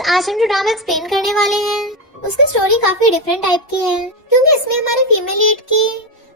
आज हम जो ड्रामा एक्सप्लेन करने वाले हैं उसकी स्टोरी काफी डिफरेंट टाइप की है, क्योंकि इसमें हमारे फीमेल लीड की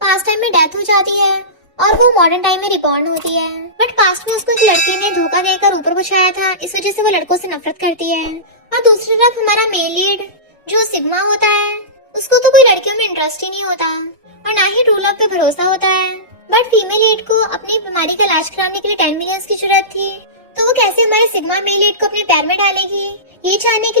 पास्ट टाइम में डेथ हो जाती है और वो मॉडर्न टाइम में रिबॉर्न होती है। बट पास्ट में उसको एक लड़के ने धोखा देकर ऊपर उठाया था, इस वजह से वो लड़कों से नफरत करती है। और दूसरी तरफ हमारा मेल लीड जो सिग्मा होता है, उसको तो कोई लड़कियों में इंटरेस्ट ही नहीं होता और ना ही ट्रू लव पे भरोसा होता है। बट फीमेल लीड को अपनी बीमारी का इलाज कराने के लिए 10 मिलियन की जरूरत थी, तो वो कैसे हमारे सिग्मा मेल लीड को अपने प्यार में डालेगी, ये जानने के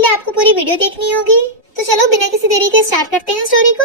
लिए आपको पूरी वीडियो देखनी होगी। तो चलो बिना किसी देरी के स्टार्ट करते हैं स्टोरी को।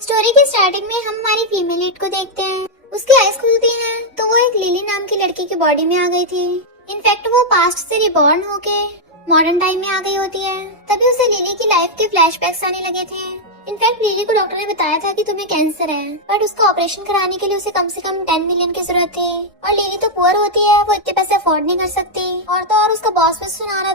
स्टोरी के स्टार्टिंग में हम हमारी फीमेल लीड को देखते हैं। उसकी आईज खुलती हैं तो वो एक लिली नाम की लड़की की बॉडी में आ गई थी। इनफैक्ट वो पास्ट से रिबॉर्न होके मॉडर्न टाइम में आ गई होती है। तभी उसे लिली की लाइफ के फ्लैशबैक्स आने लगे थे। इनफैक्ट लिली को डॉक्टर ने बताया था कि तुम्हें कैंसर है, बट उसका ऑपरेशन कराने के लिए उसे कम से कम 10 मिलियन की जरूरत थी। और लिली तो पुअर होती है, वो इतने पैसे अफोर्ड नहीं कर सकती। और तो और उसका बॉस भी सुना रहा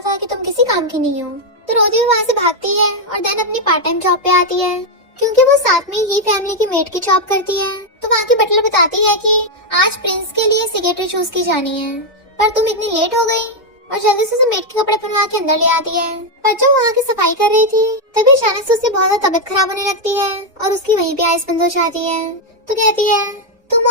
था कि तुम किसी काम की नहीं हो। तो रोजी वहाँ से भागती है और देन अपनी पार्ट टाइम जॉब पे आती है, क्योंकि वो साथ में ही फैमिली की मेड की जॉब करती है। तो वहाँ की बटलर बताती है कि आज प्रिंस के लिए सेक्रेटरी चूज की जानी है, पर तुम इतनी लेट हो गई, और जल्दी से उसे मेड के कपड़े पहनवा के अंदर ले आती है। पर जब वहाँ की सफाई कर रही थी तभी अचानक से उससे बहुत ज्यादा तबीयत खराब होने लगती है और उसकी वहीं पे आइस बंद हो जाती है। तो कहती है तुम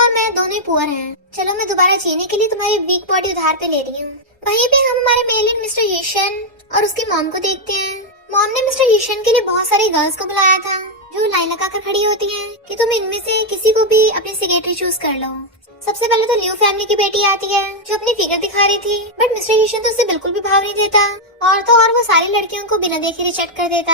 और मैं दोनों ही पुअर हैं, चलो मैं दोबारा जीने के लिए तुम्हारी वीक बॉडी उधार पे ले रही हूँ। वहीं पे हम हमारे मेल मिस्टर यीशन और उसकी मॉम को देखते हैं। मॉम ने मिस्टर यीशन के लिए बहुत सारी गर्ल्स को बुलाया था जो लाइन लगाकर खड़ी होती हैं कि तुम इनमें से किसी को भी अपनी सेक्रेटरी चूज कर लो। सबसे पहले तो न्यू फैमिली की बेटी आती है जो अपनी फिगर दिखा रही थी, बट मिस्टर यीशन तो उसे बिल्कुल भी भाव नहीं देता और तो और वो सारी लड़कियों को बिना देखे रिजेक्ट कर देता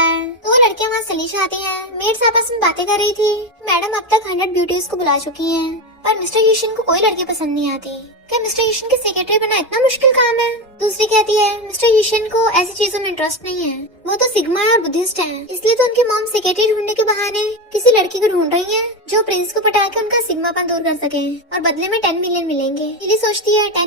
है। तो वो लड़कियां वहाँ चली जाती हैं। मेड्स आपस में बातें कर रही थी, मैडम अब तक 100 ब्यूटीज को बुला चुकी हैं, पर मिस्टर यीशन को कोई लड़की पसंद नहीं आती। क्या मिस्टर यीशन की सेक्रेटरी बनना इतना मुश्किल काम है? दूसरी कहती है मिस्टर यीशन को ऐसी चीजों में इंटरेस्ट नहीं है, वो तो सिग्मा है और बुद्धिस्ट है, इसलिए तो उनकी मॉम सेक्रेटरी ढूंढने के बहाने किसी लड़की को ढूंढ रही है जो प्रिंस को पटा के उनका सिग्मापन दूर कर सके और बदले में 10 मिलियन मिलेंगे। लिली सोचती है 10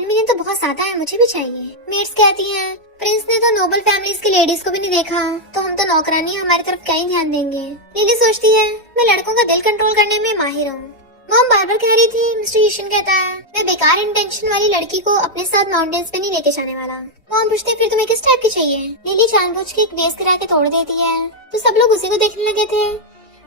मिलियन तो बहुत ज्यादा है, मुझे भी चाहिए। मेड्स कहती है प्रिंस ने तो नोबल फैमिलीज की लेडीज को भी नहीं देखा, तो हम तो नौकरानी हमारी तरफ क्या ही ध्यान देंगे। लिली सोचती है मैं लड़कों का दिल कंट्रोल करने में माहिर हूँ। मॉम बार बार कह रही थी, मिस्टर यीशन कहता है मैं बेकार इंटेंशन वाली लड़की को अपने साथ माउंटेन्स पे नहीं लेके जाने वाला। मॉम पूछते फिर तुम्हें किस टाइप की चाहिए? लिली जानबूझ के एक वेस गिरा के तोड़ देती है, तो सब लोग उसी को देखने लगे थे।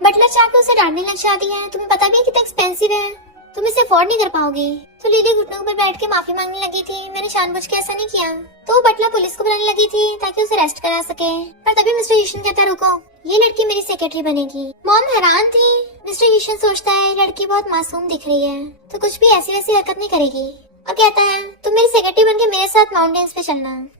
बटलर चाहकर उसे डांटने लग जाती है, तुम्हें पता भी है कितना एक्सपेंसिव है, तुम इसे अफोर्ड नहीं कर पाओगी। तो लिली घुटनों पर बैठ के माफी मांगने लगी थी, मैंने जानबूझ के ऐसा नहीं किया। तो बटलर पुलिस को बुलाने लगी थी ताकि उसे अरेस्ट करा सके, पर तभी मिस्टर यीशन कहता रुको, ये लड़की मेरी सेक्रेटरी बनेगी। मॉम हैरान थी। मिस्टर यीशन सोचता है लड़की बहुत मासूम दिख रही है, तो कुछ भी ऐसी वैसी हरकत नहीं करेगी, और कहता है तुम मेरी सेक्रेटरी बनके मेरे साथ माउंटेन्स पे चलना,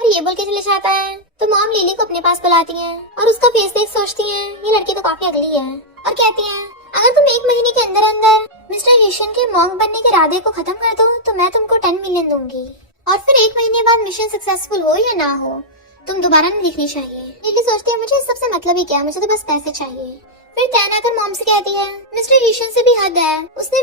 और ये बोल के चले जाता है। तो मॉम लिली को अपने पास बुलाती है और उसका फेस देख सोचती है ये लड़की तो काफी अगली है, और कहती है अगर तुम 1 महीने के अंदर अंदर मिस्टर यीशन के मॉन्क बनने के इरादे को खत्म कर दो तो मैं तुमको 10 मिलियन दूंगी, और फिर 1 महीने बाद मिशन सक्सेसफुल हो या ना हो तुम दोबारा नहीं दिखनी चाहिए। लिली सोचती है मुझे इस सबसे मतलब ही क्या, मुझे तो बस पैसे चाहिए। फिर तैन आकर मॉम से कहती है मिस्टर यीशन से भी हद है, उसने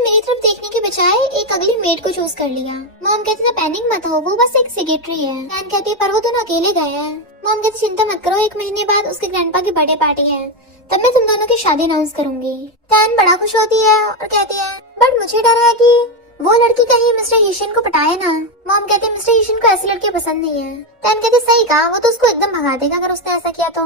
मेरी तरफ देखने के बजाय एक अगली मेड को चूज कर लिया। मॉम कहती है पैनिक मत हो, वो बस एक सेक्रेटरी है। तैन कहती है पर वो दोनों अकेले गए हैं। मॉम कहती चिंता मत करो, 1 महीने बाद उसके ग्रैंडपा की बर्थडे पार्टी है, तब मैं तुम दोनों की शादी अनाउंस करूंगी। तैन बड़ा खुश होती है और कहती है बट मुझे डर है कि वो लड़की कहीं मिस्टर यीशन को पटाए ना। मॉम कहते मिस्टर यीशन को ऐसी लड़की पसंद नहीं है। तैन कहते सही कहा, वो तो उसको एकदम भगा देगा अगर उसने ऐसा किया तो।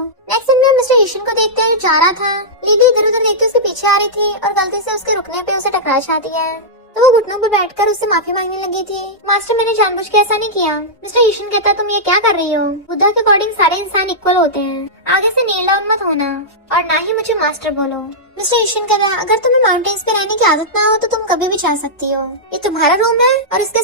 नेक्स्ट सीन में मिस्टर यीशन को देखते हैं जा रहा था। लिली इधर उधर देखते उसके पीछे आ रही थी और गलती से उसके रुकने पे उसे टकरा जाती है, तो वो घुटनों पर बैठकर उससे माफी मांगने लगी थी। मास्टर मैंने जानबूझ के ऐसा नहीं किया। मिस्टर यीशन कहता तुम ये क्या कर रही हो? बुद्धा के अकॉर्डिंग सारे इंसान इक्वल होते हैं, आगे से नील डाउन मत होना और ना ही मुझे मास्टर बोलो। मिस्टर यीशन कहता अगर तुम्हें माउंटेन्स पे रहने की आदत ना हो तो तुम कभी भी जा सकती हो, ये तुम्हारा रूम है और इसके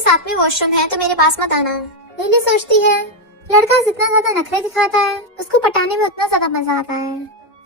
साथ में वॉशरूम है, तो मेरे पास मत आना। लिली सोचती है लड़का जितना ज्यादा नखरे दिखाता है उसको पटाने में उतना ज्यादा मजा आता है।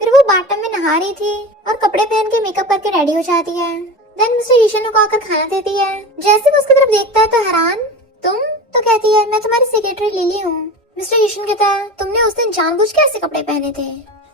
फिर वो बाथटब में नहा रही थी और कपड़े पहन के मेकअप करके रेडी हो जाती है। देन मिस्टर यीशन को आकर खाना देती है। जैसे वो उसकी तरफ देखता है तो हैरान, तुम? तो कहती है मैं तुम्हारी सेक्रेटरी लिली हूँ। मिस्टर यीशन कहता है तुमने उस दिन जानबूझ के ऐसे कपड़े पहने थे।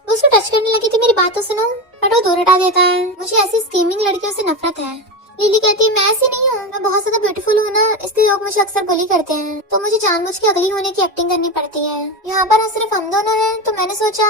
वो उसको टच करने लगी थी, मेरी बात तो सुनो, बट वो दूर हटा देता है। मुझे ऐसी स्कीमिंग लड़कियों से नफरत है। लिली कहती है मैं ऐसी नहीं हूँ, मैं बहुत ज्यादा ब्यूटीफुल हूँ ना, इसलिए लोग मुझे अक्सर बुली करते हैं, तो मुझे जानबूझ के अगली होने की एक्टिंग करनी पड़ती है। यहाँ पर सिर्फ हम दोनों हैं, तो मैंने सोचा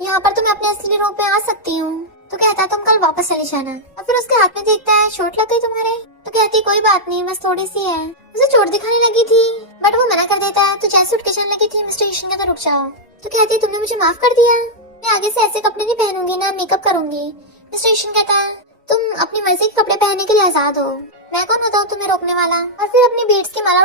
यहाँ पर तो मैं अपने असली रूप में आ सकती हूँ। तो कहता तुम कल वापस चले जाना, और फिर उसके हाथ में देखता है चोट लग गई तुम्हारे? तो कहती कोई बात नहीं, बस थोड़ी सी है। उसे चोट दिखाने लगी थी बट वो मना कर देता है। तो जैसे उठ के चलने लगी थी मिस्टर ईशन कहता रुक जाओ। तो कहती है तुमने मुझे माफ कर दिया, मैं आगे से ऐसे कपड़े नहीं पहनूंगी ना मेकअप करूंगी। मिस्टर ईशन कहता है तुम अपनी मर्जी के कपड़े पहनने के लिए आजाद हो, मैं कौन होता हूँ तुम्हें रोकने वाला। और फिर अपनी बीड्स की माला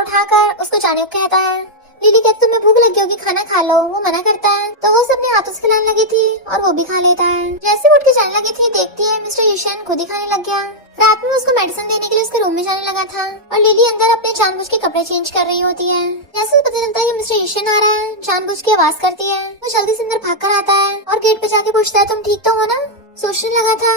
उठाकर उसको जाने को कहता है। लिली कहती तुम्हें भूख लगी होगी खाना खा लो, वो मना करता है। तो वो उसे अपने हाथों से खिलाने लगी थी और वो भी खा लेता है। जैसे वो उठ के जाने लगी थी देखती है मिस्टर ईशन खुद ही खाने लग गया। रात में उसको मेडिसिन देने के लिए उसके रूम में जाने लगा था और लिली अंदर अपने जानबूझ के कपड़े चेंज कर रही होती है। जैसे उसे पता चलता है कि मिस्टर ईशन आ रहा है, जानबूझ के आवाज करती है। वो जल्दी से अंदर भाग कर आता है और गेट पे जाके पूछता है तुम ठीक तो हो ना। सोचने लगा था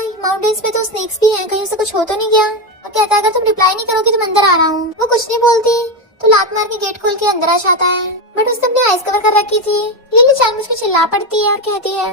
माउंटेन्स पे तो स्नेक्स भी हैं, कहीं उसे कुछ हो तो नहीं गया। और कहता है अगर तुम रिप्लाई नहीं करोगे तो मैं अंदर आ रहा हूँ। वो कुछ नहीं बोलती तो लात मार के गेट खोल के अंदर आ जाता है बट उसने अपनी आइज कवर कर रखी थी। लिली जानबूझ के चिल्ला पड़ती है और कहती है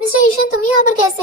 मिस्टर ईशन तुम यहाँ पर कैसे।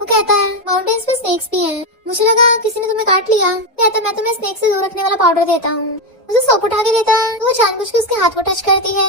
वो कहता है माउंटेन्स पे स्नेक्स भी हैं, मुझे लगा किसी ने तुम्हें काट लिया। कहता है मैं तुम्हें स्नेक से दूर रखने वाला पाउडर देता हूँ। उसे सोप उठा के देता है तो वो जानबूझ के उसके हाथ को टच करती है।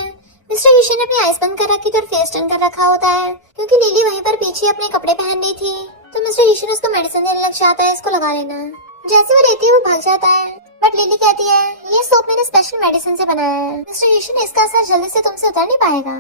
मिस्टर ईशन ने अपनी आइज बंद कर रखी थी और फेस टर्न कर रखा होता है क्योंकि लिली वहीं पर पीछे अपने कपड़े पहन रही थी। तो मिस्टर ईशन उसको मेडिसिन देने लग जाता है, इसको लगा लेना। जैसे वो लेती है वो भाग जाता है बट लिली कहती है ये सोप मैंने स्पेशल मेडिसिन से बनाया है मिस्टर ईशन, इसका असर जल्दी से तुमसे उतर नहीं पाएगा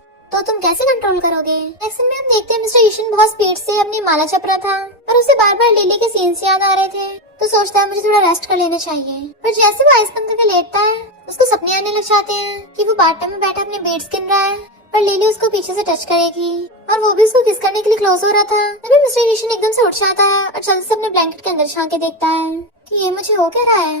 तो तुम कैसे कंट्रोल करोगे। एक्शन में हम देखते हैं मिस्टर ईशन बहुत स्पीड से अपनी माला चप रहा था और उसे बार बार लिली के सीन्स याद आ रहे थे। तो सोचता है मुझे थोड़ा रेस्ट कर लेना चाहिए। पर जैसे वो आइस बंद करके लेटता है उसको सपने आने लग जाते हैं कि वो बाथटब में बैठा अपने बीड्स गिन रहा है पर लिली उसको पीछे से टच करेगी और वो भी उसको किस करने के लिए क्लोज हो रहा था। तभी मिस्टर ईशन एकदम से उठ जाता है और जल्दी से अपने ब्लैंकेट के अंदर झांक के देखता है कि ये मुझे हो क्या रहा है।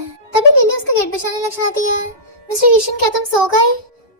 तभी लिली उसका गेट बचाने लग जाती है। मिस्टर ईशन क्या तुम सो गए,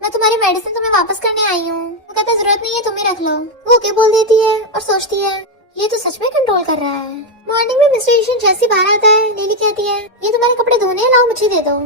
मैं तुम्हारी मेडिसिन तुम्हें वापस करने आई हूँ। वो कहता है जरूरत नहीं है तुम ही रख लो। वो ओके बोल देती है और सोचती है ये तो सच में कंट्रोल कर रहा है। मॉर्निंग में मिस्टर ईशन जैसे बाहर आता है लिली कहती है ये तुम्हारे कपड़े धोने हैं, लाओ मुझे दे दो।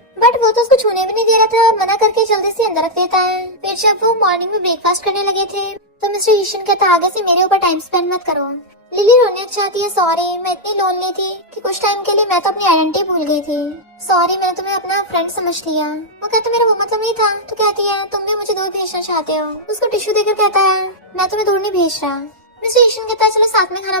बट वो तो उसको छूने भी नहीं दे रहा था और मना करके जल्दी से अंदर रख देता है। फिर जब वो मॉर्निंग में ब्रेकफास्ट करने लगे थे तो मिस्टर ईशन कहता आगे से मेरे ऊपर टाइम स्पेंड मत करो। लिली रोने लग जाती है, सॉरी मैं इतनी लोनली थी कि कुछ टाइम के लिए मैं तो अपनी आइडेंटिटी भूल गई थी, सॉरी मैंने तुम्हें अपना फ्रेंड समझ लिया। वो कहता मेरा वो मतलब नहीं था। तो कहती है तुम भी मुझे दूर भेजना चाहते हो। उसको टिश्यू देकर कहता है मैं तुम्हें दूर नहीं भेज रहा। मिस्टर ईशन कहता है चलो साथ में खाना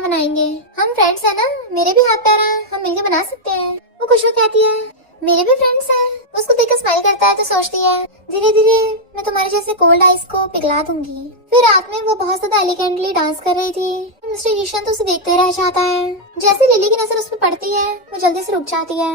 बनाएंगे, हम फ्रेंड्स है ना, मेरे भी हाथ पैर हैं, हम मिलके बना सकते हैं। वो खुश हो कहती है मेरे भी फ्रेंड्स हैं। उसको देखकर स्माइल करता है तो सोचती है धीरे धीरे मैं तुम्हारे जैसे कोल्ड आइस को पिघला दूंगी। फिर रात में वो बहुत ज्यादा एलिगेंटली डांस कर रही थी। मिस्टर ईशन तो उसे देखते रह जाता है। जैसे लिली की नजर उस पर पड़ती है वो जल्दी से रुक जाती है।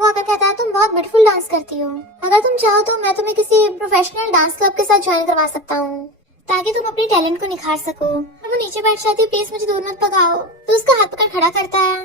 वो आकर कहता है तुम बहुत ब्यूटीफुल डांस करती हो, अगर तुम चाहो तो मैं तुम्हें किसी प्रोफेशनल डांस क्लब के साथ ज्वाइन करवा सकता हूँ ताकि तुम अपने टैलेंट को निखार सको। और वो नीचे बैठ जाती है, प्लीज मुझे दूर मत भगाओ। तो उसका हाथ पकड़ खड़ा करता है,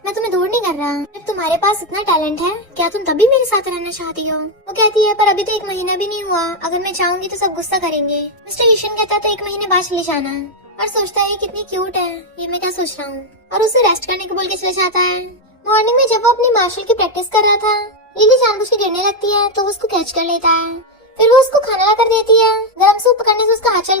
मैं तुम्हें दूर नहीं कर रहा, जब तुम्हारे पास इतना टैलेंट है क्या तुम तभी मेरे साथ रहना चाहती हो। वो कहती है पर अभी तो 1 महीना भी नहीं हुआ, अगर मैं चाहूंगी तो सब गुस्सा करेंगे। मिस्टर ईशन कहता है तो 1 महीने बाद चले जाना। और सोचता है ये कितनी क्यूट है, ये मैं क्या सोच रहा हूँ, और उसे रेस्ट करने को बोल के चले जाता है। मॉर्निंग में जब वो अपनी मार्शल की प्रैक्टिस कर रहा था लिली जानबूझ के गिरने लगती है तो उसको कैच कर लेता है। फिर वो उसको खाना ला कर देती है। गरम सूप पकड़ने से उसका हाथ चल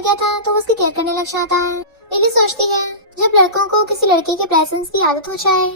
गया था तो वो उसकी केयर करने लग जाता है। लिली सोचती है जब लड़कों को किसी लड़की के प्रेजेंस की आदत हो जाए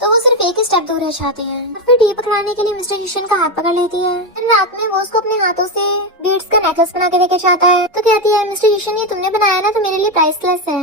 तो वो सिर्फ एक ही स्टेप दूर रह जाते हैं। और फिर डी पकड़ाने के लिए मिस्टर ईशन का हाथ पकड़ लेती है। फिर रात में वो उसको अपने हाथों से बीड्स का नेकलेस बना के देके जाता है। तो कहती है मिस्टर ईशन ये तुमने बनाया ना तो मेरे लिए प्राइसलेस है।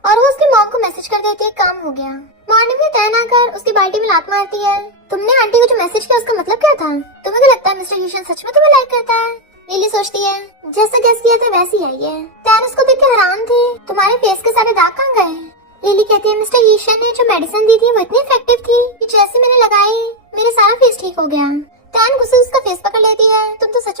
और वो उसकी मॉम को मैसेज कर देती है काम हो गया। मॉर्निंग में तैन आकर उसकी बाल्टी में लात मारती है। तुमने आंटी को जो मैसेज किया उसका मतलब क्या था, तुम्हें क्या लगता है मिस्टर ईशन सच में तुम्हें लाइक करता है। लिली सोचती है जैसा गैस किया था वैसी है ये। तैन उसको देख के हैरान थी, तुम्हारे फेस के सारे दाग कहाँ गए। लिली कहती है मिस्टर ईशन ने जो मेडिसिन दी थी वो इतनी इफेक्टिव थी कि जैसे मैंने लगाई मेरे सारा फेस ठीक हो गया। तैन गुस्से उसका फेस पकड़ लेती है, तुम तो सच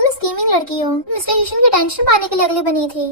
में स्कीमिंग लड़की हो, मिस्टर ईशन की टेंशन पाने के लिए अगली बनी थी,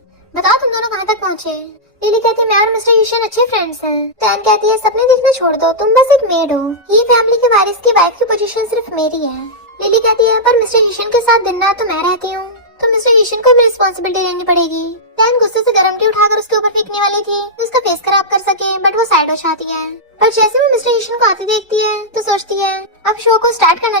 बताओ तुम दोनों कहाँ तक पहुँचे। लिली कहती है मैं और मिस्टर ईशन अच्छे फ्रेंड्स हैं। तैन कहती है सपने देखना छोड़ दो, तुम बस एक मेड हो, ये फैमिली के वारिस की वाइफ की पोजीशन सिर्फ मेरी है। लिली कहती है पर मिस्टर ईशन के साथ दिन रात तो मैं रहती हूँ, तो मिस्टर ईशन को भी रिस्पॉन्सिबिलिटी लेनी पड़ेगी। तैन गुस्से से गरम टी उठाकर उसके ऊपर फेंकने वाली थी उसका फेस खराब कर सके, बट वो साइड हो जाती है। पर जैसे वो मिस्टर ईशन को आते देखती है तो सोचती है अब शो को स्टार्ट करना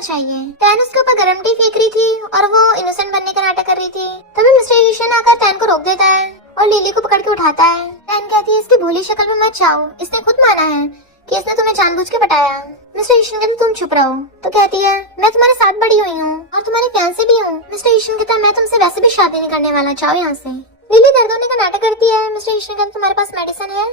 चाहिए। तैन उसके ऊपर गरम टी फेंक रही थी और वो इनोसेंट बनने का नाटक कर रही थी। तभी मिस्टर ईशन आकर तैन को रोक देता है और लिली को पकड़ के उठाता है। तैन कहती है इसकी भोली शक्ल में मत जाओ, इसने खुद माना है कि इसने तुम्हें जानबूझ के पटाया। मिस्टर ईशन कहते तुम चुप रहो। तो कहती है मैं तुम्हारे साथ बड़ी हुई हूँ और तुम्हारे फियांसे भी हूँ। मिस्टर ईशन कहता है मैं तुमसे वैसे भी शादी नहीं करने वाला, जाओ यहाँ से। लिली दर्द होने का नाटक करती है। मिस्टर ईशन कहता तुम्हारे पास मेडिसिन है।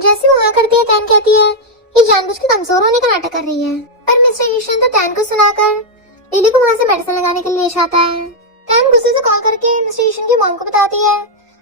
जैसे वो हाँ करती है तैन कहती है ये जानबूझ के कमजोर होने का नाटक कर रही है। पर मिस्टर ईशन तो तैन को सुनाकर लिली को वहाँ से मेडिसिन लगाने के लिए ले जाता है। टैन गुस्से से कॉल करके मिस्टर ईशन की मॉम को बताती है,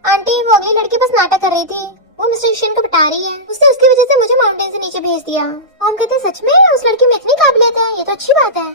आंटी वो अगली लड़की बस नाटक कर रही थी, वो मिस्टर ईशन को बता रही है, उसने उसकी वजह से मुझे माउंटेन से नीचे भेज दिया। मॉम कहते हैं सच में उस लड़की में इतनी काबिलियत है, ये तो अच्छी बात है।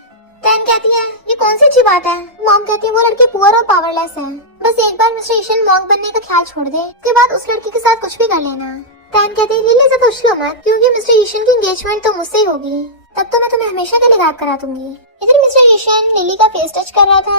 टैन कहती है ये कौन सी अच्छी बात है। मॉम कहती है वो लड़की पुअर और पावरलेस है, बस एक बार मिस्टर ईशन मॉन्क बनने का ख्याल छोड़ दे, उसके बाद उस लड़की के साथ कुछ भी कर लेना। टैन कहती है लिली से उछलो मत, क्योंकि मिस्टर ईशन की एंगेजमेंट तो मुझसे ही होगी, तब तो मैं तुम्हें हमेशा के लिए गायब करा दूंगी। इधर मिस्टर ईशन लिली का फेस टच कर रहा था,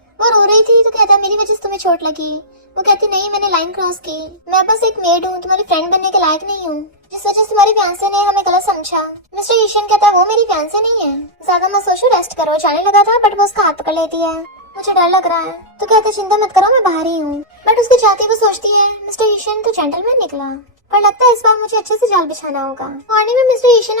वो रो रही थी तो कहता है मेरी वजह से तुम्हें चोट लगी। वो कहती नहीं मैंने लाइन क्रॉस की, मैं बस एक मेड हूँ, तुम्हारी फ्रेंड बनने के लायक नहीं हूँ, जिस वजह से तुम्हारी फियांसे ने हमें गलत समझा। मिस्टर ईशन कहता है वो मेरी फियांसे नहीं है, ज्यादा मत सोचो, रेस्ट करो। जाने लगा था बट वो उसका हाथ पकड़ लेती है, मुझे डर लग रहा है। तो कहता है चिंता मत करो मैं बाहर ही हूँ, बट उसके जाते वो सोचती है मिस्टर ईशन तो जेंटलमैन निकला, पर लगता है इस बार मुझे अच्छे से जाल बिछाना होगा। मॉर्निंग में मिस्टर ईशन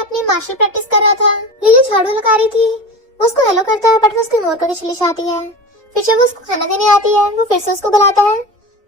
अपनी मार्शल प्रैक्टिस कर रहा था, लिली झाड़ू लगा रही थी, वो उसको हेलो करता है बट वो उसको इग्नोर करके चली जाती है। फिर जब उसको खाना देने आती है वो फिर से उसको बुलाता है,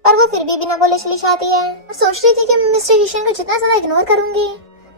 पर वो फिर भी बिना बोले चली जाती है और सोच रही थी कि मिस्टर ईशन को जितना ज्यादा इग्नोर करूंगी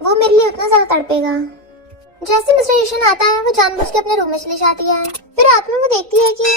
वो मेरे लिए उतना ज्यादा तड़पेगा। जैसे मिस्टर ईशन आता है वो जानबूझ के अपने रूम में चली जाती है। फिर रात में वो देखती है कि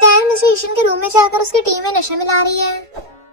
टैन मिस्टर ईशन के रूम में जाकर उसकी टी में नशा मिला रही है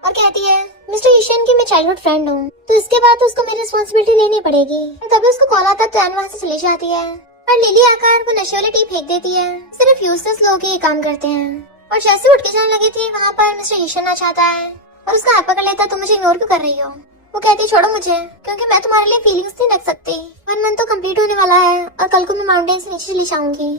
और कहती है मिस्टर ईशन की मैं चाइल्डहुड फ्रेंड हूँ, तो इसके बाद तो उसको मेरी रिस्पॉन्सिबिलिटी लेनी पड़ेगी। तभी उसको कॉल आता है, टैन वहाँ से चली जाती है, पर लिली आकर वो नशे वाली टी फेंक देती है। सिर्फ यूजलेस लोग ये काम करते हैं। और जैसे उठ के जाने लगी थी वहाँ पर मिस्टर ईशन आ जाता है और उसका हाथ पकड़ लेता है, तुम मुझे इग्नोर क्यों कर रही हो। वो कहती है छोड़ो मुझे, क्योंकि मैं तुम्हारे लिए फीलिंग्स नहीं रख सकती। 1 मंथ तो कंप्लीट होने वाला है और कल को मैं माउंटेन से नीचे चली जाऊंगी।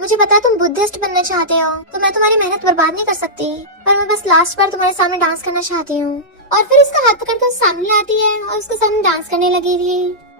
मुझे पता है तुम बुद्धिस्ट बनना चाहते हो, तो मैं तुम्हारी मेहनत बर्बाद नहीं कर सकती, पर मैं बस लास्ट बार तुम्हारे सामने डांस करना चाहती हूँ। और फिर उसका हाथ पकड़कर उस सामने लाती है और उसके सामने डांस करने लगी थी,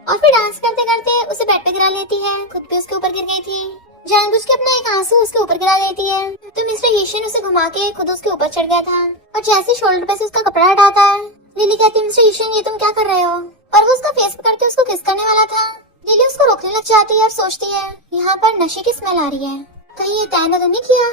और फिर डांस करते करते उसे बेड पे गिरा लेती है, खुद भी उसके ऊपर गिर गई थी। जानबूझ के अपना एक आंसू उसके ऊपर गिरा देती है, तो मिस्टर ईशन उसे घुमा के खुद उसके ऊपर चढ़ गया था और जैसे शोल्डर पे से उसका कपड़ा हटाता है, लिली कहती है मिस्टर ईशन ये तुम क्या कर रहे हो, और वो उसका फेस पकड़ के उसको किस करने वाला था। लिली उसको रोकने लग जाती है और सोचती है यहाँ पर नशे की स्मेल आ रही है, कहीं ये तय तो नहीं किया।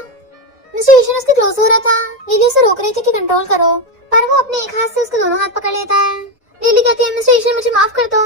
मिस्टर ईशन उसके क्लोज हो रहा था, लिली उसे रोक रही थी कि कंट्रोल करो, पर वो अपने एक हाथ से उसके दोनों हाथ पकड़ लेता है। लिली कहती है मिस्टर ईशन मुझे माफ कर दो,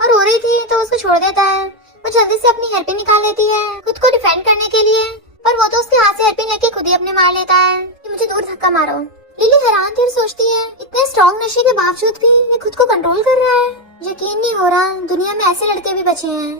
और रो रही थी तो उसको छोड़ देता है। वो जल्दी से अपनी हेयरपिन निकाल लेती है खुद को डिफेंड करने के लिए, पर वो तो उसके हाथ से हेयरपिन लेके खुद ही अपने मार लेता है कि मुझे दूर धक्का मारो। लिली हैरान थी और सोचती है इतने स्ट्रॉन्ग नशे के बावजूद भी ये खुद को कंट्रोल कर रहा है, यकीन नहीं हो रहा दुनिया में ऐसे लड़के भी बचे हैं।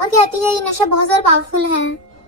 और कहती है ये नशा बहुत ज्यादा पावरफुल है,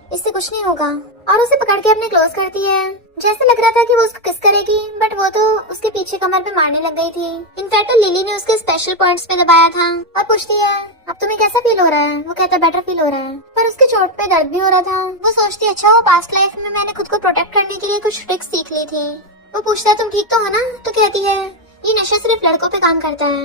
इससे कुछ नहीं होगा, और उसे पकड़ के अपने क्लोज करती है। जैसे लग रहा था कि वो उसको किस करेगी, बट वो तो उसके पीछे कमर पे मारने लग गई थी। इनफैक्ट तो लिली ने उसके स्पेशल पॉइंट्स पे दबाया था और पूछती है अब तुम्हें कैसा फील हो रहा है। वो कहता है बेटर फील हो रहा है, पर उसके चोट पे दर्द भी हो रहा था। वो सोचती है अच्छा वो पास्ट लाइफ में मैंने खुद को प्रोटेक्ट करने के लिए कुछ ट्रिक्स सीख ली थी। वो पूछता है तुम ठीक तो हो ना, तो कहती है ये नशा सिर्फ लड़कों पे काम करता है,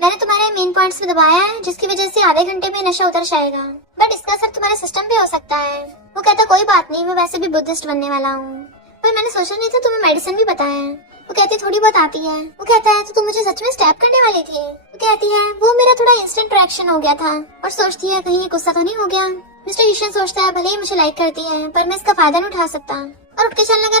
मैंने तुम्हारे मेन पॉइंट्स पे दबाया है जिसकी वजह से आधे घंटे में नशा उतर जाएगा, बट इसका असर तुम्हारे सिस्टम पे हो सकता है। वो कहता कोई बात नहीं, मैं वैसे भी बुद्धिस्ट बनने वाला हूँ, पर मैंने सोचा नहीं था तुम्हें मेडिसिन भी पता है। वो कहती थोड़ी बहुत आती है। वो कहता है तो तुम मुझे सच में स्टैब करने वाली थी। वो कहती है वो मेरा थोड़ा इंस्टेंट रिएक्शन हो गया था, और सोचती है कहीं ये गुस्सा तो नहीं हो गया। मिस्टर ईशन सोचता है भले ही मुझे लाइक करती है पर मैं इसका फायदा नहीं उठा सकता, और उठ के चलने लगा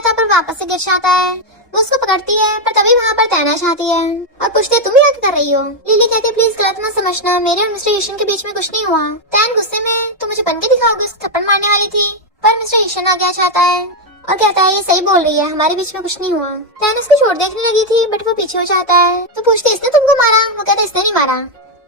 था पर वापस से गिर जाता है। वो उसको पकड़ती है पर तभी वहाँ पर तैना चाहती है और पूछती है तुम यहाँ क्या कर रही हो। लिली कहती है प्लीज गलत मत समझना, मेरे और मिस्टर ईशन के बीच में कुछ नहीं हुआ। तैन गुस्से में तो मुझे बन के दिखाओगे, उसको थप्पड़ मारने वाली थी, पर मिस्टर ईशन आ गया चाहता है और कहता है ये सही बोल रही है, हमारे बीच में कुछ नहीं हुआ। तैन उसको छोड़ देखने लगी थी बट वो पीछे हो जाता है, तो पूछती है इसने तुमको मारा। वो कहता है इसने नहीं मारा,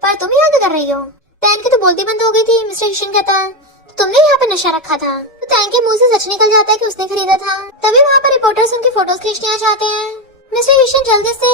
पर तुम यहाँ क्या कर रही हो। तैन की तो बोलती बंद हो गई थी। मिस्टर ईशन कहता तो तुमने यहाँ पे नशा रखा था। तो तैन के मुंह से सच निकल जाता है कि उसने खरीदा था। तभी वहाँ पर रिपोर्टर्स उनकी फोटोज खींचने आ जाते हैं। मिस्टर ईशन जल्दी से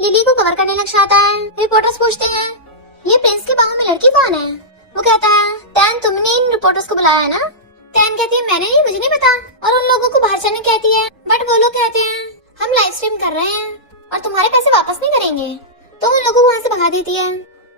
लिली को कवर करने लग जाता है। रिपोर्टर्स पूछते हैं ये प्रिंस के बाहों में लड़की कौन है। वो कहता है टैन तुमने इन रिपोर्टर्स को बुलाया है ना। टैन कहती है मैंने नहीं, मुझे नहीं पता, और उन लोगों को बाहर जाने कहती है, बट वो लोग कहते हैं हम लाइव स्ट्रीम कर रहे हैं और तुम्हारे पैसे वापस नहीं करेंगे, तो उन लोगों को वहाँ से भगा देती है।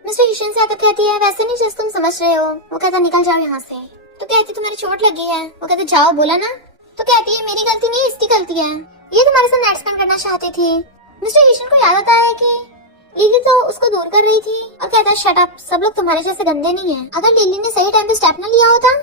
मिस्टर ईशन से आकर कहती है वैसे नहीं जैसे तुम समझ रहे हो। वो कहता निकल जाओ यहाँ से। तो कहती तुम्हारी चोट लगी है। वो कहते जाओ, बोला ना। तो कहती है मेरी गलती नहीं, इसकी गलती है, ये तुम्हारे साथ नाइट स्पेंड करना चाहती थी। मिस्टर ईशन को याद आता है कि लिली तो उसको दूर कर रही थी और कहता है शट अप, सब लोग तुम्हारे जैसे गंदे नहीं है। अगर लिली ने सही टाइम पे स्टेप न लिया होता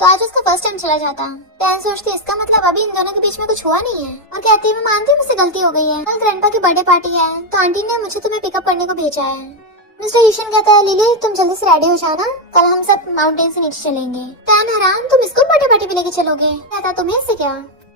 तो आज उसका फर्स्ट टाइम चला जाता। टैन सोचती है इसका मतलब अभी इन दोनों के बीच में कुछ हुआ नहीं है, और कहती है मैं मानती हूँ मुझसे गलती हो गई है, कल ग्रैंडपा की बर्थडे पार्टी है तो आंटी ने मुझे तुम्हें पिकअप करने को भेजा है। मिस्टर ईशन कहता है लिली तुम जल्दी से रेडी हो जाना, कल हम सब माउंटेन से नीचे चलेंगे। टैन हैरान, तुम इसको बर्थडे पार्टी भी लेके चलोगे? कहता तुम्हें इससे क्या,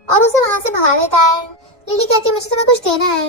और उसे वहाँ से भगा देता है। लिली कहती है मुझे तुम्हें कुछ देना है।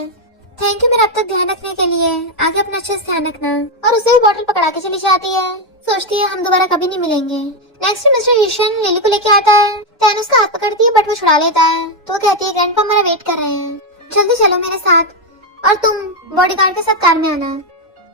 थैंक यू मेरा अब तक ध्यान रखने के लिए, आगे अपना अच्छे से ध्यान रखना। और उसे भी बॉटल पकड़ा के चली जाती है। सोचती है हम दोबारा कभी नहीं मिलेंगे। नेक्स्ट मिस्टर ईशन लिली को लेके आता है। टैन उसका हाथ पकड़ती है बट वो छुड़ा लेता है। तो वो कहती है ग्रैंडपा हमारा वेट कर रहे हैं, जल्दी चलो मेरे साथ, और तुम बॉडीगार्ड के साथ कार में आना।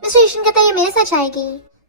मिस्टर ईशन कहता है ये मेरे साथ जाएगी।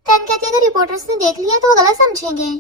टैन कहती है अगर रिपोर्टर्स ने देख लिया तो वो गलत समझेंगे।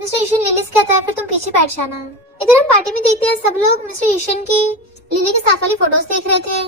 मिस्टर ईशन लिली से कहता है फिर तुम पीछे बैठ जाना। इधर हम पार्टी में देखते हैं सब लोग मिस्टर ईशन की लिली के साथ वाली फोटोज देख रहे थे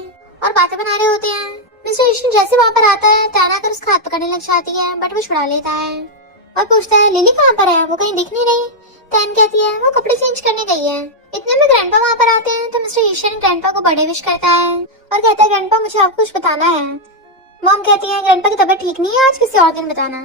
और बातें बना रहे होते हैं। मिस्टर ईशन जैसे वहाँ पर आता है टैन आकर उसका हाथ पकड़ने लग जाती है बट वो छुड़ा लेता है और पूछता है लिली कहाँ पर है, वो कहीं दिख नहीं रही। टैन कहती है वो कपड़े चेंज करने गई है। इतने में ग्रैंडपा वहाँ पर आते हैं तो मिस्टर ईशन ग्रैंडपा को बर्थडे विश करता है और कहता है ग्रैंडपा मुझे आपको कुछ बताना है। मॉम कहती है ग्रैंडपा की तबीयत ठीक नहीं है, आज किसी और दिन बताना।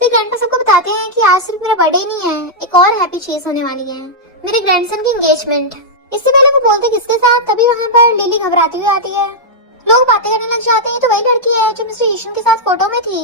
फिर ग्रैंडपा सबको बताते हैं कि आज सिर्फ मेरा बर्थडे नहीं है, एक और हैप्पी चीज होने वाली है, मेरे ग्रैंडसन की एंगेजमेंट। इससे पहले वो बोलते किसके साथ, तभी वहाँ पर लिली घबराती हुई आती है। लोग बातें करने लग जाते हैं तो वही लड़की है जो मिस्टर ईशन के साथ फोटो में थी।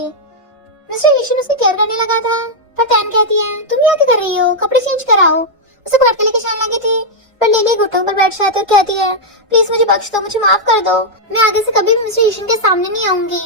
मिस्टर ईशन उसकी केयर करने लगा था पर टैन कहती है तुम यहाँ क्या कर रही हो, कपड़े चेंज कराओ। उसे पकड़ के लेके जाने लगी थी पर लिली घुटनों पर बैठ जाती और कहती है प्लीज मुझे बख्श दो, मुझे माफ कर दो, मैं आगे से कभी भी मिस्टर ईशन के सामने नहीं आऊंगी।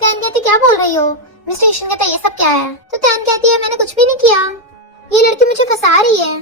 टैन कहती क्या बोल रही हो? मिस्टर ईशन कहता ये सब क्या है? तो टैन कहती है मैंने कुछ भी नहीं किया, ये लड़की मुझे फंसा रही है।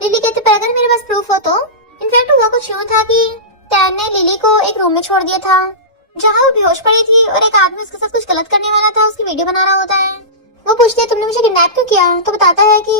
लिली कहती पर अगर मेरे पास प्रूफ हो तो। इनफैक्ट हुआ कुछ यूँ था कि टैन ने लिली को एक रूम में छोड़ दिया था जहाँ वो बेहोश पड़ी थी और एक आदमी उसके साथ कुछ गलत करने वाला था, उसकी वीडियो बना रहा होता है। वो पूछती है तुमने मुझे किडनैप क्यों किया? तो बताता है कि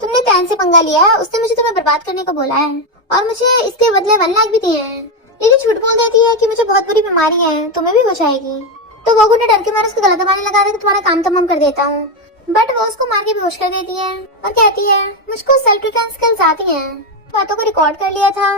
तुमने टैन से पंगा लिया, उसने मुझे तुम्हें बर्बाद करने को बोला है और मुझे इसके बदले 1 लाख भी दिए हैं। लिली झूठ बोल देती है कि मुझे बहुत बुरी बीमारी है, तुम्हें भी हो जाएगी। तो वो गुंडा डर के मारे उसको गला दबाने लगा था कि तुम्हारा काम तमाम कर देता हूँ, बट वो उसको मार के बेहोश कर देती है और कहती है मुझको सेल्फ डिफेंस स्किल्स आती हैं। बातों को रिकॉर्ड कर लिया था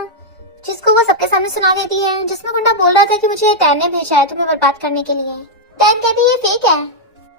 जिसको वो सबके सामने सुना देती है, जिसमें गुंडा बोल रहा था कि मुझे टैन ने भेजा है तुम्हें बर्बाद करने के लिए। टैन कहती है ये फेक है,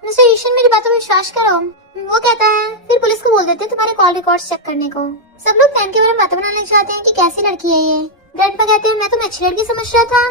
मिस्टर ईशन मेरी बातों में विश्वास करो। वो कहता है फिर पुलिस को बोल देते तुम्हारे कॉल रिकॉर्ड्स चेक करने को। सब लोग टैन के बारे में बातें बनाने लग जाते हैं कि कैसी लड़की है ये। ग्रैंडपा कहते हैं मैं तुम्हें अच्छी लड़की समझ रहा था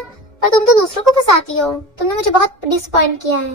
पर तुम तो दूसरों को फंसाती हो, तुमने मुझे बहुत डिसअपॉइंट किया है।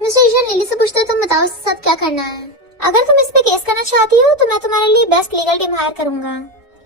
मिस्टर ईशन लिली से पूछते हो तुम बताओ इसके साथ क्या करना है, अगर तुम इस पे केस करना चाहती हो तो मैं तुम्हारे लिए बेस्ट लीगल टीम हायर करूंगा।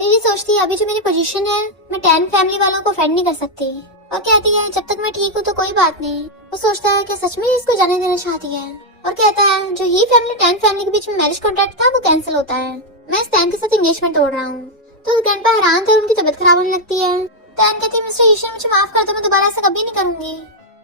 लिली सोचती है अभी जो मेरी पोजीशन है मैं टैन फैमिली वालों को ऑफेंड नहीं कर सकती और कहती है जब तक मैं ठीक हूँ तो कोई बात नहीं। वो सोचता है कि सच में इसको जाने देना चाहती है और कहता है जो ही फैमिली टैन फैमिली के बीच में मैरिज कॉन्ट्रैक्ट था वो कैंसिल होता है, मैं इस टैन के साथ एंगेजमेंट तोड़ रहा हूँ। तो ग्रैंडपा हैरान थे, उनकी तबीयत खराब होने लगती है। टैन कहती है मिस्टर ईशन मुझे माफ कर दो, मैं दोबारा ऐसा कभी नहीं करूंगी।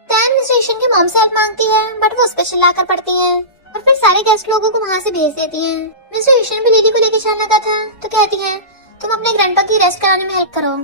टैन मिस्टर ईशन की मॉम से हेल्प मांगती है बट वो उस पर चिल्ला कर पड़ती है और फिर सारे गेस्ट लोगों को वहाँ से भेज देती है। मिस्टर ईशन भी लेडी को लेके जाने लगा था तो कहती है तुम अपने ग्रैंडपा की रेस्ट कराने में हेल्प करो।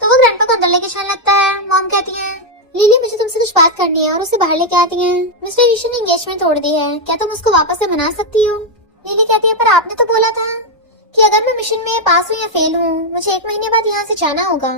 तो वो ग्रैंडपा को अंदर लेके जाने लगता है। मॉम कहती है लिली मुझे तुमसे कुछ बात करनी है और उसे बाहर लेके आती है। मिस्टर ईशन ने एंगेजमेंट तोड़ दी है, क्या तुम उसको वापस से बना सकती हो? लिली कहती है पर आपने तो बोला था कि अगर मैं मिशन में पास हूँ या फेल हूँ मुझे 1 महीने बाद यहाँ से जाना होगा।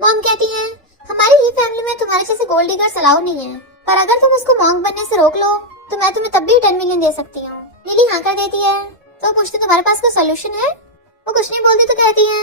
मॉम कहती है हमारी ही फैमिली में तुम्हारे जैसे गोल्ड डिगर्स अलाउ नहीं है, पर अगर तुम उसको मॉन्क बनने से रोक लो तो मैं तुम्हें तब भी 10 मिलियन दे सकती हूँ। लिली हाँ कर देती है। तो पूछती तुम्हारे पास कोई सोल्यूशन है? वो कुछ नहीं बोलती तो कहती है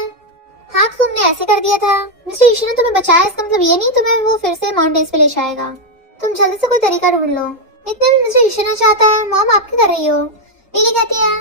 हाँ तो तुमने ऐसे कर दिया था, मिस्टर ईशन ने तुम्हें बचाया, इसका मतलब ये नहीं तुम्हें वो फिर से माउंटेन्स पे ले जाएगा, तुम जल्दी से कोई तरीका ढूंढ लो। इतने में मिस्टर ईशन आ जाता है। मॉम आप क्या कर रही हो? लिली कहती है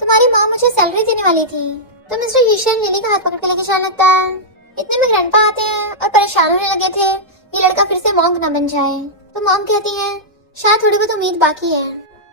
तुम्हारी मॉम मुझे सैलरी देने वाली थी। तो मिस्टर ईशन लिली का हाथ पकड़ के लेके जाने लगता है। इतने में ग्रैंडपा आते हैं और परेशान होने लगे थे ये लड़का फिर से मॉन्क न बन जाए। तो मॉम कहती है शायद थोड़ी बहुत उम्मीद बाकी है।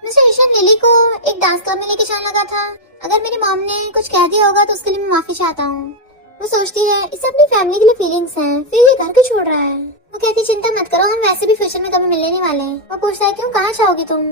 मिस्टर ईशन लिली को एक डांस क्लब में लेके जाने लगा था। अगर मेरी मॉम ने कुछ कह दिया होगा तो उसके लिए मैं माफी चाहता हूँ। वो सोचती है इसे अपनी फैमिली के लिए फीलिंग्स हैं, फिर ये घर क्यों छोड़ रहा है। वो कहती है चिंता मत करो, हम वैसे भी फ्यूचर में कभी मिलने नहीं वाले। वो पूछता है क्यों, कहाँ जाओगी तुम?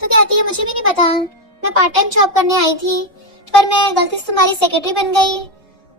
तो कहती है मुझे भी नहीं पता, मैं पार्ट टाइम जॉब करने आई थी पर मैं गलती से तुम्हारी सेक्रेटरी बन गई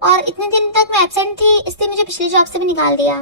और इतने दिन तक मैं एब्सेंट थी इसलिए मुझे पिछली जॉब से भी निकाल दिया।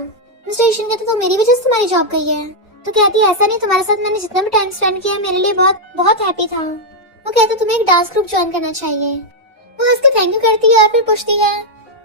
मिस्टर ईशन कहते तो मेरी वजह से तुम्हारी जॉब गई है। तो कहती है ऐसा नहीं, तुम्हारे साथ मैंने जितना भी टाइम स्पेंड किया मेरे लिए बहुत बहुत हैप्पी था। वो कहते तुम्हें एक डांस ग्रुप ज्वाइन करना चाहिए। वो हंस के थैंक यू करती है और फिर पूछती है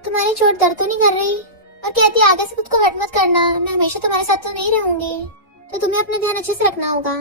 तुम्हारी चोट दर्द तो नहीं कर रही? और कहती है आगे से खुद को हर्ट मत करना, मैं हमेशा तुम्हारे साथ तो नहीं रहूंगी, तो तुम्हें अपना ध्यान अच्छे से रखना होगा।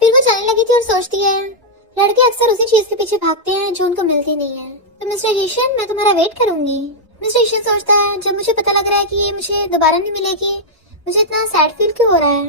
फिर वो चलने लगी थी और सोचती है लड़के अक्सर उसी चीज के पीछे भागते हैं जो उनको मिलती नहीं है। तो मिस्टर ईशन मैं तुम्हारा वेट करूंगी। मिस्टर ईशन सोचता है जब मुझे पता लग रहा है कि ये मुझे दोबारा नहीं मिलेगी मुझे इतना सैड फील क्यों हो रहा है।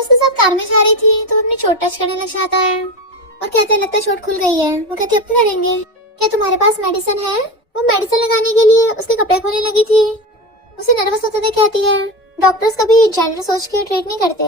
उसके साथ कार में जा रही थी तो वो अपनी चोट टच करने लग जाता है और कहते हैं लगता है चोट खुल गई है। वो कहती है अब क्या करेंगे, क्या तुम्हारे पास मेडिसिन है? वो मेडिसिन लगाने के लिए उसके कपड़े खोलने लगी थी। उसे नर्वस होते हुए कहती है डॉक्टर्स कभी जेंडर सोच के ट्रीट नहीं करते,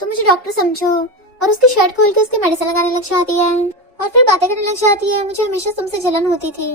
तुम मुझे डॉक्टर समझो। और उसकी शर्ट खोल के उसके मेडिसिन लगाने लग जाती है और फिर बातें करने लग जाती है। मुझे हमेशा तुमसे जलन होती थी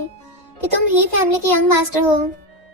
कि तुम ही फैमिली के यंग मास्टर हो,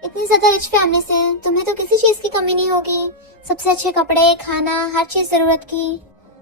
इतनी ज्यादा रिच फैमिली से तुम्हें तो किसी चीज की कमी नहीं होगी, सबसे अच्छे कपड़े, खाना, हर चीज जरूरत की।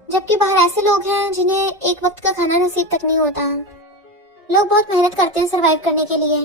जबकि बाहर ऐसे लोग हैं जिन्हें एक वक्त का खाना नसीब तक नहीं होता। लोग बहुत मेहनत करते हैं सरवाइव करने के लिए।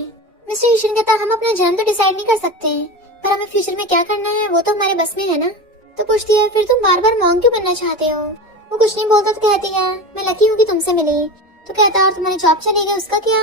मिस्टर ईशन कहता हम अपना जन्म तो डिसाइड नहीं कर सकते, पर हमें फ्यूचर में क्या करना है वो तो हमारे बस में है ना। तो पूछती है फिर तुम बार बार मॉन्क क्यों बनना चाहते हो? वो कुछ नहीं बोलता तो कहती है मैं लकी हूँ कि तुमसे मिली। तो कहता और तुम्हारी जॉब चली गई उसका क्या?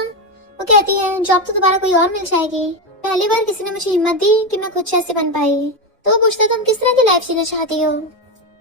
वो कहती है जॉब तो दोबारा कोई और मिल जाएगी, पहली बार किसी ने मुझे हिम्मत दी कि मैं खुद से ऐसे बन पाई। तो वो पूछता तुम किस तरह की लाइफ जीना चाहती हो?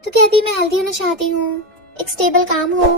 तो कहती मैं हेल्दी होना चाहती हूँ, एक स्टेबल काम हो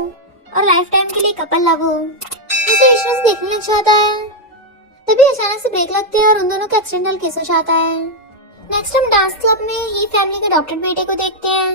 और लाइफ टाइम के लिए कपल लव हो। उसे ईश्वर से देखने लग जाता है, तभी अचानक से ब्रेक लगते हैं और उन दोनों का एक्सीडेंटल केस हो जाता है। नेक्स्ट हम डांस क्लब में ही फैमिली के डॉक्टर बेटे को देखते हैं।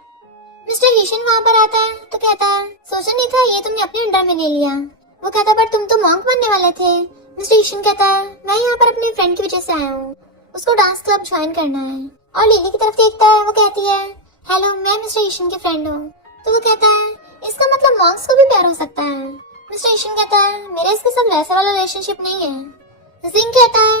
मिस्टर ईशन वहाँ पर आता है तो कहता है सोचा नहीं था ये तुमने अपने अंडर में ले लिया। वो कहता पर तुम तो मॉन्क बनने वाले थे। मिस्टर ईशन कहता है मैं यहाँ पर अपने फ्रेंड की वजह से आया हूँ, उसको डांस क्लब ज्वाइन करना है। और लिली की तरफ देखता है, वो कहती है हेलो मैं मिस्टर ईशन की फ्रेंड हूँ। तो वो कहता है इसका मतलब मॉन्क्स को भी प्यार हो सकता है। मिस्टर ईशन कहता है मेरा इसके साथ वैसा वाला रिलेशनशिप नहीं है। जिंग कहता है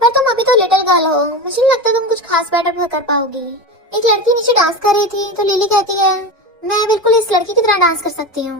पर तुम अभी तो लिटिल गर्ल हो, मुझे नहीं लगता तुम कुछ खास बेटर कर पाओगी। एक लड़की नीचे डांस कर रही थी तो लिली कहती है मैं बिल्कुल इस लड़की की तरह डांस कर सकती हूँ।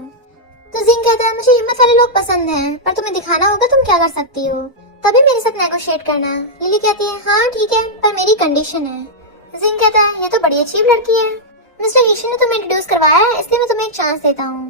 तो जिंग कहता है मुझे हिम्मत वाले लोग पसंद हैं, पर तुम्हें दिखाना होगा तुम क्या कर सकती हो, तभी मेरे साथ नेगोशिएट करना। लिली कहती है हाँ ठीक है पर मेरी कंडीशन है। जिंग कहता है ये तो बड़ी अच्छी लड़की है, मिस्टर ईशन ने तुम्हें इंट्रोड्यूस करवाया है इसलिए मैं तुम्हें एक चांस देता हूँ,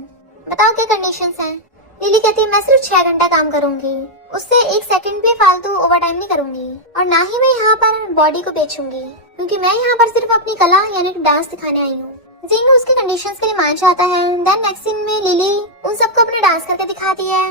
बताओ क्या कंडीशंस हैं। लिली कहती है मैं सिर्फ 6 घंटा काम करूंगी, उससे 1 सेकंड भी फालतू ओवर टाइम नहीं करूंगी और ना ही मैं यहाँ पर बॉडी को बेचूंगी, क्योंकि मैं यहाँ पर सिर्फ अपनी कला यानी कि डांस दिखाने आई हूँ। जिंग उसके कंडीशंस के लिए मान जाता है। देन नेक्स्ट सीन में लिली उन सबको अपने डांस करके दिखाती है।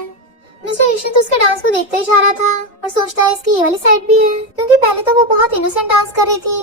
मिस्टर ईशन तो उसके डांस को देखते ही जा रहा था और सोचता है इसकी ये वाली साइड भी है, क्योंकि पहले तो वो बहुत इनोसेंट डांस कर रही थी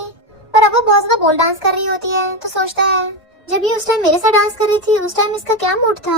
पर अब वो बहुत ज्यादा बोल्ड डांस कर रही होती है। तो सोचता है जब ये उस टाइम मेरे साथ डांस कर रही थी उस टाइम इसका क्या मूड था।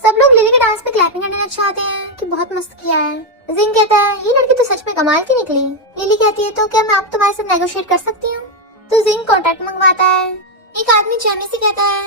सब लोग लिली के डांस पे क्लैपिंग करने लग जाते हैं कि बहुत मस्त किया है। जिंग कहता है ये लड़की तो सच में कमाल की निकली। लिली कहती है तो क्या मैं अब तुम्हारे साथ नेगोशिएट कर सकती हूँ? तो जिंग कॉन्ट्रैक्ट मंगवाता है। एक आदमी जैमी से कहता है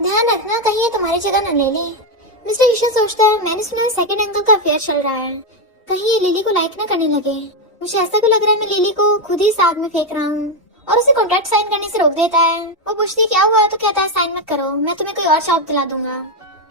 ध्यान रखना कहीं ये तुम्हारी जगह न ले ले। मिस्टर ईशन सोचता है मैंने सुना है सेकंड एंगल का अफेयर चल रहा है, कहीं ये लिली को लाइक न करने लगे। मुझे ऐसा भी लग रहा है मैं लिली को खुद ही साथ में फेंक रहा हूँ और उसे कॉन्ट्रैक्ट साइन करने से रोक देता है। वो पूछती है क्या हुआ? तो कहता है साइन मत करो, मैं तुम्हें कोई और जॉब दिला दूंगा।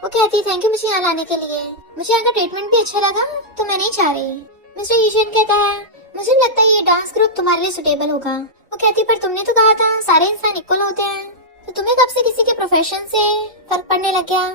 वो कहती है थैंक यू मुझे यहाँ लाने के लिए, मुझे यहाँ का ट्रीटमेंट भी अच्छा लगा तो मैं नहीं चाह रही। मिस्टर ईशन कहता है मुझे नहीं लगता ये डांस ग्रुप तुम्हारे लिए सुटेबल होगा। वो कहती पर तुमने तो कहा था सारे इंसान इक्वल होते हैं, तो तुम्हें कब से किसी के प्रोफेशन से फर्क पड़ने लग गया?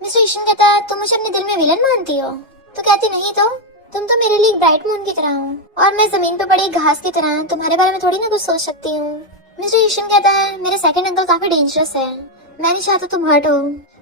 मिस्टर ईशन कहता है तुम मुझे अपने दिल में विलन मानती हो? तो कहती नहीं तो तुम तो मेरे लिए एक ब्राइट मून की तरह हो और मैं जमीन पे पड़ी घास की तरह तुम्हारे बारे में थोड़ी ना कुछ सोच सकती हूँ। मिस्टर ईशन कहता है मेरे सेकंड अंकल काफी डेंजरस है, मैं नहीं चाहता तुम हर्ट हो।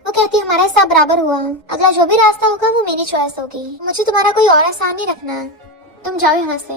वो कहती है हमारा हिसाब बराबर हुआ, अगला जो भी रास्ता होगा वो मेरी चॉइस होगी, मुझे तुम्हारा कोई और एहसान नहीं रखना, तुम जाओ यहाँ से।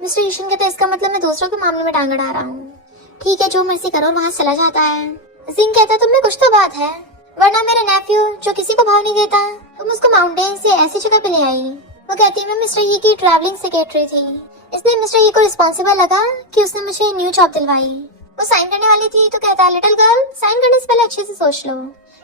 मिस्टर ईशन कहता है इसका मतलब मैं दूसरों के मामले में टांग अड़ा रहा हूँ। ठीक है जो मर्जी करो, वहाँ चला जाता है। जिंग कहता है तुमने कुछ तो बात है, वरना मेरा नेफ्यू जो किसी को भाव नहीं देता तुम उसको माउंटेन से ऐसी जगह पे ले आई। वो कहती है मैं मिस्टर ही की ट्रैवलिंग सेक्रेटरी थी, इसलिए मिस्टर ही को रिस्पॉन्सिबल लगा कि उसने मुझे न्यू जॉब दिलवाई। वो साइन करने वाली थी तो कहता है लिटिल गर्ल साइन करने से पहले अच्छे से सोच लो,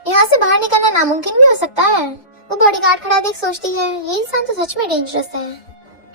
यहाँ से बाहर निकलना नामुमकिन भी हो सकता है। वो बॉडीगार्ड खड़ा देख सोचती है ये इंसान तो सच में डेंजरस है,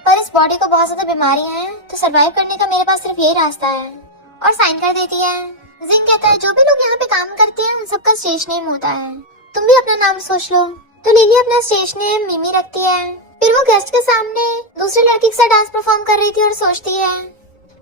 पर इस बॉडी को बहुत ज्यादा बीमारी है तो सरवाइव करने का मेरे पास सिर्फ यही रास्ता है, और साइन कर देती है। जिंग कहता है जो भी लोग यहाँ पे काम करते हैं उन सबका स्टेज नेम होता है, तुम भी अपना नाम सोच लो। तो लिली अपना स्टेज नेम मिमी रखती है। फिर वो गेस्ट के सामने दूसरी लड़की के साथ डांस परफॉर्म कर रही थी और सोचती है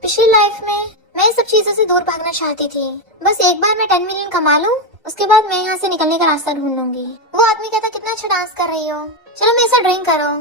पिछली लाइफ में मैं इन सब चीजों से दूर भागना चाहती थी, बस एक बार मैं 10 मिलियन कमा लूं उसके बाद मैं यहाँ से निकलने का रास्ता ढूंढ लूंगी। वो आदमी कहता कितना अच्छा डांस कर रही हो, चलो मेरे साथ ड्रिंक करो,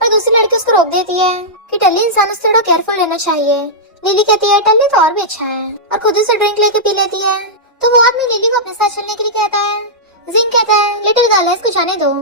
पर दूसरी लड़की उसको रोक देती है कि टल्ली इंसान से थोड़ा केयरफुल रहना चाहिए। लिली कहती है टल्ली तो और भी अच्छा है और खुद से ड्रिंक लेके पी लेती है। तो वो आदमी लिली को अपने साथ चलने के लिए कहता है। जिंग कहता है लिटिल गर्ल है इसको जाने दो।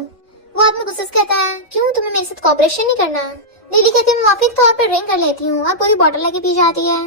वो आदमी गुस्से से कहता है क्यों तुम्हें मेरे साथ कोऑपरेशन नहीं करना? लिली कहती है मैं माफी तौर पर ड्रिंक कर लेती हूँ और पूरी बॉटल लेके पी जाती है।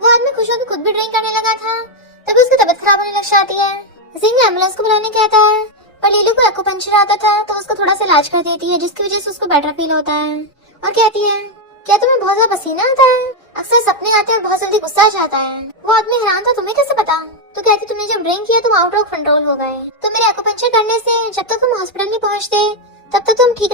वो आदमी खुश होकर खुद भी ड्रिंक करने लगा था, तभी उसकी तबीयत खराब होने लग जाती है। जिंग एम्बुलेंस को बुलाने कहता है, पर लिली को एक्यूपंक्चर आता था तो उसको थोड़ा सा इलाज कर देती है, जिसकी वजह से उसको बेटर फील होता है। और कहती है, क्या तुम्हें बहुत ज्यादा पसीना आता है? अक्सर सपने आते हैं, बहुत जल्दी गुस्सा आ जाता है। वो आदमी हैरान था, तुम्हें कैसे पता? तो कहती, तुमने जब ड्रिंक किया तुम आउट ऑफ कंट्रोल हो गए, तो मेरे एक्यूपंक्चर करने से जब तक तुम हॉस्पिटल नहीं पहुंचते तब तक तुम ठीक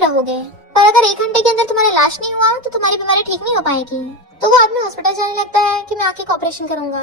रहोगे, पर अगर 1 घंटे के अंदर तुम्हारा इलाज नहीं हुआ तो तुम्हारी बीमारी ठीक नहीं हो पाएगी। तो वो आदमी हॉस्पिटल जाने लगता है कि मैं आंखें का ऑपरेशन करूंगा।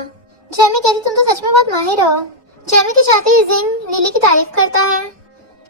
जैमी कहती, तुम तो सच में बहुत माहिर हो। जैमी के चाहते ही जिंग लिली की तारीफ करता है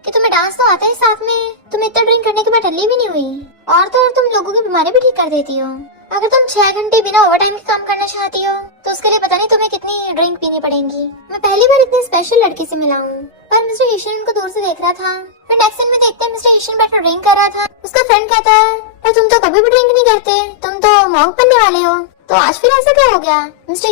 कि तुम्हें डांस तो आता है साथ में, तुम इतना ड्रिंक करने के बाद टल्ली भी नहीं हुई, और तो और तुम लोगों की बीमारी भी ठीक कर देती हो। अगर तुम 6 घंटे बिना ओवर टाइम के काम करना चाहती हो तो उसके लिए पता नहीं तुम्हें कितनी ड्रिंक पीनी पड़ेगी। मैं पहली बार इतनी स्पेशल लड़की से मिला हूँ। पर मिस्टर ईशन उनको दूर से देख रहा था। फिर नेक्स्ट सीन में देखते हैं मिस्टर ईशन बैठकर ड्रिंक कर रहा था। उसका फ्रेंड कहता है, पर तुम तो कभी भी ड्रिंक नहीं करते, तुम तो मॉन्क बनने वाले हो, तो आज फिर ऐसा क्या हो गया? मिस्टर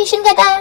ईशन कहता है,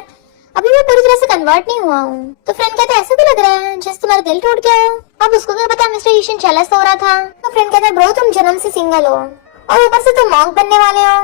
अभी मैं पूरी तरह से कन्वर्ट नहीं हुआ हूँ। तो फ्रेंड कहता है, ऐसा क्यों लग रहा है जैसे तुम्हारा दिल टूट गया हो? अब उसको क्या पता मिस्टर ईशन जेलस हो रहा था। तो फ्रेंड कहता है, ब्रो तुम जन्म से सिंगल हो और ऊपर से तुम मॉन्क बनने वाले हो,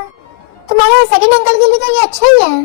तुम्हारे सेकंड अंकल के लिए तो ये अच्छा ही है।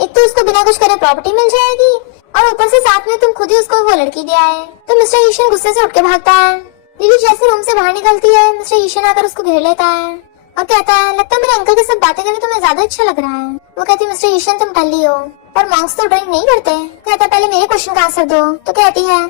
एक तो उसको बिना कुछ करे प्रॉपर्टी मिल जाएगी और ऊपर से साथ में तुम खुद ही उसको वो लड़की दिया है। तो मिस्टर ईशन गुस्से से उठ के भागता है। लिली जैसे रूम से बाहर निकलती है, मिस्टर ईशन आकर उसको घेर लेता है और कहता है, लगता है मेरे अंकल के साथ बातें करके तुम्हें ज्यादा अच्छा लग रहा है। वो कहती है, मिस्टर ईशन तुम टल्ली हो, पर मॉन्क्स तो ड्रिंक नहीं करते। कहता है, पहले मेरे क्वेश्चन का आंसर दो। तो कहती है,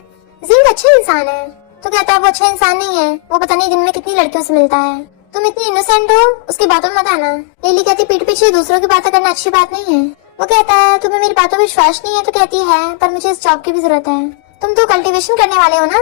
जिंग अच्छा इंसान है। तो कहता है, वो अच्छा इंसान नहीं है, वो पता नहीं दिन में कितनी लड़कियों से मिलता है। तुम इतनी इनोसेंट हो, उसकी बातों में मत आना। लिली कहती, पीठ पीछे दूसरों की बातें करना अच्छी बात नहीं है। वो कहता है, तुम्हें मेरी बातों में विश्वास नहीं है। तो कहती है, पर मुझे इस जॉब की भी जरूरत है। तुम तो कल्टीवेशन करने वाले हो ना,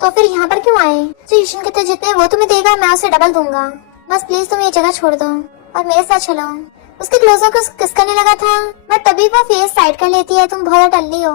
तो फिर यहाँ पर क्यों आए? तो ईशन कहता है, जितने वो तुम्हें देगा मैं उसे डबल दूंगा, बस प्लीज तुम ये जगह छोड़ दो और मेरे साथ चलो। उसके क्लोजर को किस करने लगा था, बट तभी वो फेस साइड कर लेती है। तुम बहुत टल्ली हो,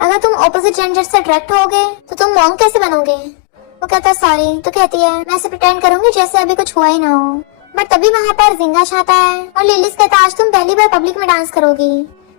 अगर तुम ऑपोजिट जेंडर से अट्रैक्ट होगे तो तुम मॉन्क कैसे बनोगे? वो कहता है, सॉरी। तो कहती है, मैं ऐसे प्रिटेंड करूंगी जैसे अभी कुछ हुआ ही ना हो। बट तभी वहाँ पर जिंगा छाता है और लिली कहता है, आज तुम पहली बार पब्लिक में डांस करोगी।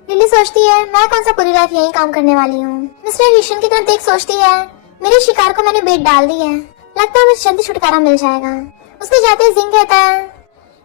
लिली सोचती है, मैं कौन सा पूरी रात यही काम करने वाली हूँ। मिस्टर ईशन की तरफ देख सोचती है, मेरे शिकार को मैंने बेट डाल दी है, लगता है मुझे जल्दी छुटकारा मिल जाएगा। उसके जाते ही जिंग कहता है,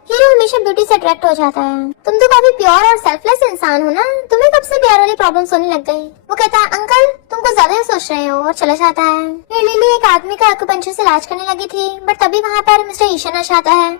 हीरो हमेशा ब्यूटी से अट्रैक्ट हो जाता है, तुम तो काफी प्योर और सेल्फलेस इंसान हो ना, तुम्हें कब से प्यार वाली प्रॉब्लम्स होने लग गई? वो कहता है, अंकल तुम कुछ ज्यादा ही सोच रहे हो, और चला जाता है। फिर लिली एक आदमी का एक्यूपंक्चर से इलाज करने लगी थी, बट तभी वहाँ पर मिस्टर ईशन आ जाता है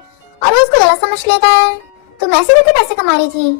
और वो उसको गलत समझ लेता है। तुम ऐसे करके पैसे कमा रही थी?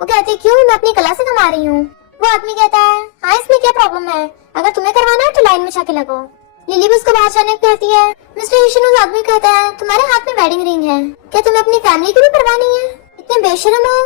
वो कहती है, क्यों, मैं अपनी कला से कमा रही हूँ। वो आदमी कहता है, हाँ इसमें क्या प्रॉब्लम है, अगर तुम्हें करवाना है तो लाइन में जाके लगो। लिली भी उसको बाहर जाने को कहती है। मिस्टर ईशन उस आदमी कहता है, तुम्हारे हाथ में वेडिंग रिंग है, क्या तुम्हें अपनी फैमिली की भी परवाह नहीं है? इतने बेशरम हो।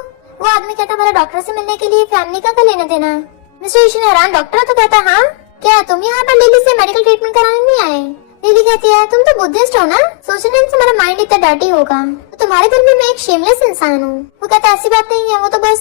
वो आदमी कहता है, मेरा डॉक्टर से मिलने के लिए फैमिली का क्या लेना देना? मिस्टर ईशन हैरान, डॉक्टर? तो कहता है, हाँ क्या तुम यहाँ पर लिली से मेडिकल ट्रीटमेंट कराने नहीं आए? लिली कहती है, तुम तो बुद्धिस्ट हो ना, सोचने से तुम्हारा माइंड इतना डर्टी होगा, तो तुम्हारे दिल में मैं एक शेमलेस इंसान हूँ। वो कहता है, ऐसी बात नहीं है, वो तो बस।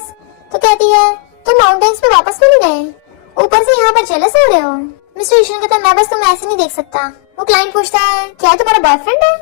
तो कहती है, तुम माउंटेन्स पे वापस क्यों नहीं गए, ऊपर से यहाँ पर जेलस हो रहे हो? मिस्टर ईशन कहता है, मैं बस तुम्हें ऐसे नहीं देख सकता। वो क्लाइंट पूछता है, क्या तुम्हारा बॉयफ्रेंड है?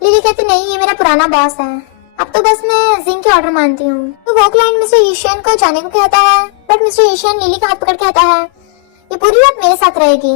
लिली कहती, नहीं ये मेरा पुराना बॉस है, अब तो बस मैं जिंग के ऑर्डर मानती हूँ। तो वो क्लाइंट मिस्टर ईशन को जाने को कहता है, बट मिस्टर ईशन लिली का हाथ पकड़ कहता है, ये पूरी रात मेरे साथ रहेगी,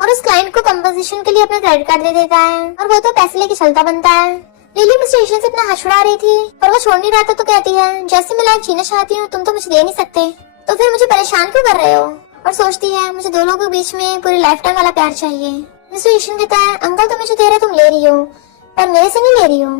और उस क्लाइंट को कंपोजिशन के लिए अपना क्रेडिट कार्ड दे देता है, और वो तो पैसे लेके चलता बनता है। लिली मिस्टर ईशन से अपना हाथ छुड़ा रही थी, पर वो छोड़ नहीं रहा था। तो कहती है, जैसे मैं लाइफ जीना चाहती हूँ तुम तो मुझे दे नहीं सकते, तो फिर मुझे परेशान क्यों कर रहे हो? और सोचती है, मुझे दो लोगों के बीच में पूरी लाइफ टाइम वाला प्यार चाहिए। मिस्टर ईशन कहता है, अंकल तुम्हें जो दे रहे तुम ले रही हो, पर मेरे से नहीं ले रही हो।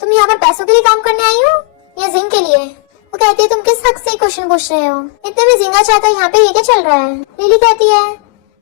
तुम यहाँ पर पैसों के लिए काम करने आई हो या जिंग के लिए? वो कहती है, तुम किस हक से क्वेश्चन पूछ रहे हो, इतने में जिंगा चाहता है, यहाँ पे ये क्या चल रहा है? लिली कहती है,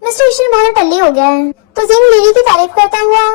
मिस्टर ईशन बहुत टल्ली हो गया है। तो जिंग लिली की तारीफ करता हुआ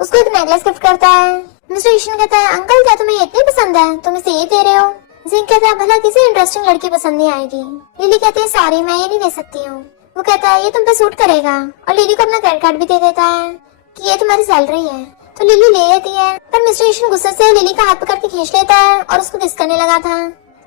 उसको एक नेकलेस गिफ्ट करता है। मिस्टर ईशन कहता है, अंकल क्या तुम्हें इतनी पसंद है, तुम इसे ये दे रहे हो? जिंग कहता है, भला किसी इंटरेस्टिंग लड़की पसंद नहीं आएगी। लिली कहती है, सॉरी मैं ये नहीं दे सकती हूँ। वो कहता है, ये तुम पे सूट करेगा, और लिली को अपना क्रेडिट कार्ड भी दे देता है कि ये तुम्हारी सैलरी है। तो लिली ले लेती है, पर मिस्टर ईशन गुस्से से लिली का हाथ पकड़ के खींच लेता है और उसको किस करने लगा था।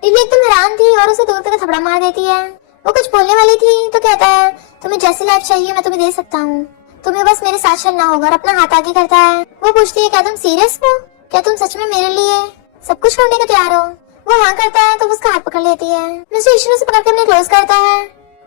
लिली एकदम हैरान थी और उसे दूर तक थपड़ा मार देती है। वो कुछ बोलने वाली थी तो कहता है, तुम्हें जैसी लाइफ चाहिए मैं तुम्हें दे सकता हूँ, तुम्हें बस मेरे साथ चलना होगा। और अपना हाथ आगे करता है। वो पूछती है, क्या तुम सीरियस हो, क्या तुम सच में मेरे लिए सब कुछ छोड़ने को तैयार हो? वो हाँ करता है तो उसका हाथ पकड़ लेती है। मिस्टर ईशन उसे पकड़ कर अपने क्लोज करता है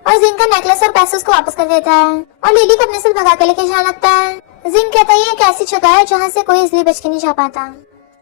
और जिंग का नेकलेस और पैसे उसको वापस कर देता है और लिली को अपने साथ भगा के लेके जाने लगता है। जिंग कहता है, ये एक ऐसी जगह है जहाँ से कोई इसलिए बच के नहीं जा पाता।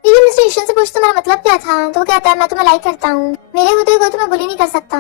लिली मिस्टर ईशन से पूछती, तुम्हारा मतलब क्या था? तो वो कहता है, मैं तुम्हें लाइक करता हूँ, मेरे होते हुए तो मैं बुली नहीं कर सकता।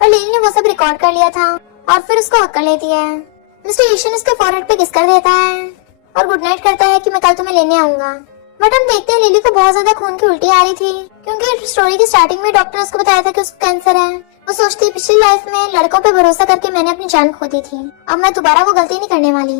पर लिली ने वो सब रिकॉर्ड कर लिया था और फिर उसको हक कर लेती है। मिस्टर ईशन उसके फॉरहेड पे किस कर देता है और गुड नाइट करता है कि मैं कल तुम्हें लेने आऊंगा। बट हम देखते हैं लिली को बहुत ज्यादा खून की उल्टी आ रही थी, क्योंकि स्टोरी की स्टार्टिंग में डॉक्टर ने उसको बताया था कि उसको कैंसर है। वो सोचती है पिछली लाइफ में लड़कों पे भरोसा करके मैंने अपनी जान खो दी थी, अब मैं दोबारा वो गलती नहीं करने वाली।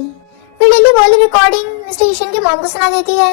फिर लिली वाली रिकॉर्डिंग मिस्टर ईशन की मॉम को सुना देती है,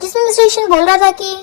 जिसमें मिस्टर ईशन बोल रहा था कि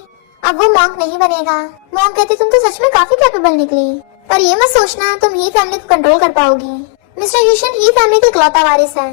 अब वो मॉन्क नहीं बनेगा। मॉम कहती तुम तो सच में काफी कैपेबल निकली, पर ये मत सोचना तुम ही फैमिली को कंट्रोल कर पाओगी। मिस्टर ईशन ही फैमिली के इकलौता वारिस है,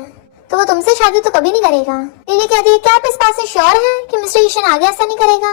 तो वो तुमसे शादी तो कभी नहीं करेगा। लिली कहती है क्या आप इस बात से श्योर हैं कि मिस्टर ईशन आगे ऐसा नहीं करेगा।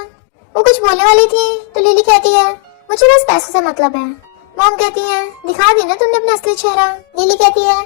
वो कुछ बोलने वाली थी तो लिली कहती है मुझे बस पैसों से मतलब है। मॉम कहती है दिखा दी ना तुमने अपना असली चेहरा। लिली कहती है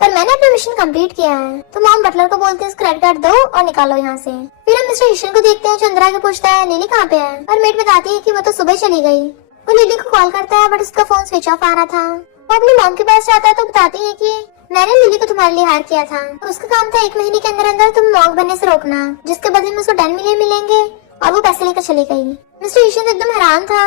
पर मैंने अपना मिशन कंप्लीट किया है। तो मॉम बटलर को बोलते हैं क्रेडिट कार्ड दो और निकालो यहाँ से। फिर हम मिस्टर ईशन को देखते हैं जो अंदर आके पूछता है लिली कहाँ पे है, और मेट बताती है कि वो तो सुबह चली गई। वो लिली को कॉल करता है बट उसका फोन स्विच ऑफ आ रहा था। वो अपनी मॉम के पास जाता है तो बताती है कि मैंने लिली को तुम्हारे लिए हायर किया था, उसका काम था 1 महीने के अंदर अंदर तुम मॉन्क बनने से रोकना, जिसके बदले में उसको 10 मिलियन मिलेंगे, और वो पैसे लेकर चली गई। मिस्टर ईशन एकदम हैरान था।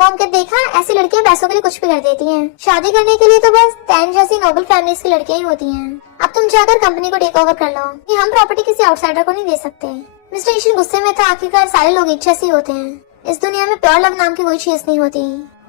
मॉम के देखा ऐसी लड़कियां पैसों के लिए कुछ भी कर देती हैं, शादी करने के लिए तो बस टैन जैसी नोबल फैमिलीज की लड़कियां ही होती हैं। अब तुम जाकर कंपनी को टेक ओवर कर लो, ये हम प्रॉपर्टी किसी आउटसाइडर को नहीं दे सकते। मिस्टर ईशन गुस्से में था, आखिरकार सारे लोग एक जैसे होते हैं, इस दुनिया में प्योर लव नाम की कोई चीज नहीं होती,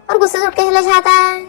और गुस्से से उठ के चला जाता है।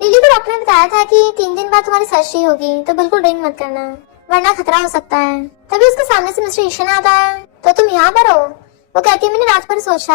लिली को डॉक्टर ने बताया था कि 3 दिन बाद तुम्हारी सर्जरी होगी, तो बिल्कुल ड्रिंक मत करना वरना खतरा हो सकता है। तभी उसके सामने से मिस्टर ईशन आता है, तो तुम यहाँ पर हो। वो कहती है मैंने रात भर सोचा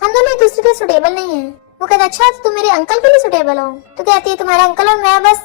हम दोनों एक दूसरे के सुटेबल नहीं है। वो कहता अच्छा तो तुम मेरे अंकल के लिए सुटेबल हो। तो कहती है तुम्हारे अंकल और मैं बस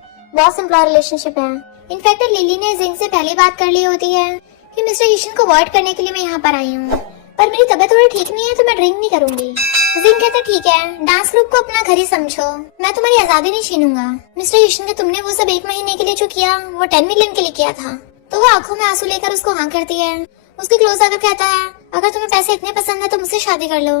बॉस एम्प्लॉय रिलेशनशिप है। इनफैक्ट लिली ने जिंग से पहले बात कर ली होती है कि मिस्टर ईशन को अवॉइड करने के लिए मैं यहाँ पर आई हूँ, पर मेरी तबीयत थोड़ी ठीक नहीं है तो मैं ड्रिंक नहीं करूंगी। जिंग कहता ठीक है, डांस ग्रुप को अपना घर ही समझो, मैं तुम्हारी आजादी नहीं छीनूंगा। मिस्टर ईशन के तुमने वो सब 1 महीने के लिए जो किया वो 10 मिलियन के लिए किया था। तो वो आंखों में आंसू लेकर उसको हाँ करती है। उसके क्लोज आकर कहता है अगर तुम्हें पैसे इतने पसंद है तो मुझसे शादी कर लो,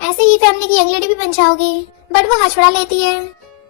ऐसे ही फैमिली की यंग लेडी भी बन जाओगी। बट वो हछड़ा लेती है,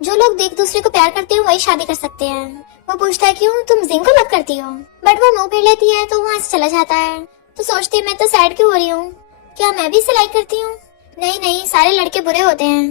जो लोग एक दूसरे को प्यार करते हैं वही शादी कर सकते हैं। वो पूछता है क्यों तुम जिंग को लव करती हो, बट वो मुंह फेर लेती है तो वहाँ से चला जाता है। तो सोचती है मैं तो सैड क्यों हो रही हूँ, क्या मैं भी इसे लाइक करती हूँ। नहीं नहीं, सारे लड़के बुरे होते हैं,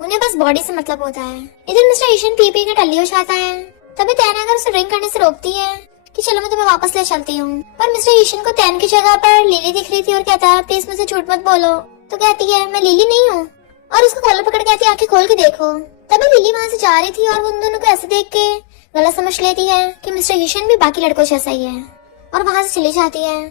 उन्हें बस बॉडी से मतलब होता है। इधर मिस्टर ईशन पी के टल्ली हो जाता है। तभी तैन आकर उसे ड्रिंक करने से रोकती है कि चलो मैं तुम्हें वापस ले चलती हूँ। पर मिस्टर ईशन को तैन की जगह पर लिली दिख रही थी और कहता है प्लीज मुझे झूठ मत बोलो। तो कहती है मैं लिली नहीं हूँ, और उसको कॉलर पकड़ कहती है आंखें खोल के देखो। तभी लिली वहाँ से जा रही थी और उन दोनों को ऐसे देख के गलत समझ लेती है कि मिस्टर ईशन भी बाकी लड़कों जैसा ही है, और वहाँ से चली जाती है।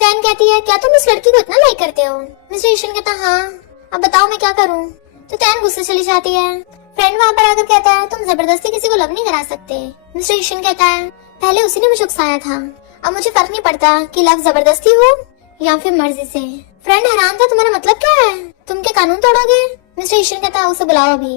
तैन कहती है क्या तुम इस लड़की को इतना लाइक करते हो। मिस्टर ईशन कहता हाँ, अब बताओ मैं क्या करूँ। तो तैन गुस्से चली जाती है। फ्रेंड वहाँ पर आकर कहता है तुम जबरदस्ती किसी को लव नहीं करा सकते। मिस्टर ईशन कहता है पहले उसी ने मुझे उकसाया था, अब मुझे फर्क नहीं पड़ता कि लव जबरदस्ती हो या फिर मर्जी से। फ्रेंड हैरान था तुम्हारा मतलब क्या है, तुम क्या कानून तोड़ोगे। मिस्टर ईशन कहता है उसे बुलाओ अभी।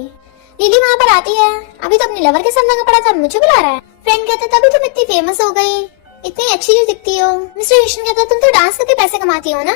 लिली वहाँ पर आती है, अभी तो अपने लवर के साथ लगा पड़ा था, मुझे बुला रहा है। फ्रेंड कहता तभी तुम इतनी फेमस हो गई, इतनी अच्छी जो दिखती हो। मिस्टर ईशन कहता तुम तो डांस करके पैसे कमाती हो ना,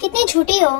कितनी झूठी हो।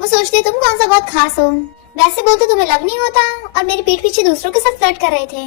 वो सोचती है तुम कौन सा बहुत खास हो, वैसे बोलते तुम्हें लव नहीं होता और मेरी पीठ पीछे दूसरों के साथ फ्लर्ट कर रहे थे।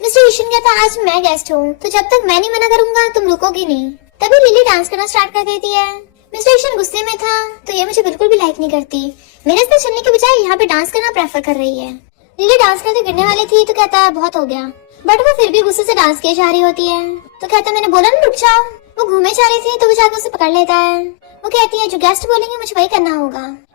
मिस्टर ईशन कहता आज मैं गेस्ट हूँ तो जब तक मैं नहीं मना करूंगा तुम रुकोगी नहीं। तभी लिली डांस करना स्टार्ट कर देती है। मिस्टर ईशन गुस्से में था, तो ये मुझे बिल्कुल भी लाइक नहीं करती, मेरे साथ चलने के बजाय यहाँ पे डांस करना प्रेफर कर रही है। लिली डांस करते गिरने वाली थी तो कहता है बहुत हो गया, बट वो फिर भी गुस्से से डांस किए जा रही होती है। तो कहता मैंने बोला ना रुक जाओ। वो घूमे जा रही थी तो वो जाकर उसे पकड़ लेता है। वो कहती है जो गेस्ट बोलेंगे मुझे वही करना होगा।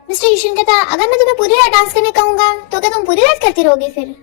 मिस्टर ईशन कहता अगर मैं तुम्हें पूरी रात डांस करने कहूंगा तो क्या तुम पूरी रात करती रहोगी फिर।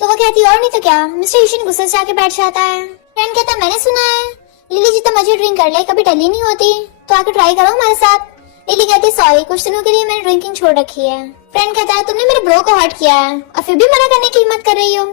तो वो कहती और नहीं तो क्या। मिस्टर ईशन गुस्से से जाके बैठ जाता है। फ्रेंड कहता मैंने सुना है लिली जितना मर्जी ड्रिंक कर ले कभी टली नहीं होती, तो आकर ट्राई करो हमारे साथ। लिली कहती सॉरी कुछ दिनों के लिए मैंने ड्रिंकिंग छोड़ रखी है। फ्रेंड कहता है तुमने मेरे ब्रो को हर्ट किया है और फिर भी मना करने की हिम्मत कर रही हो।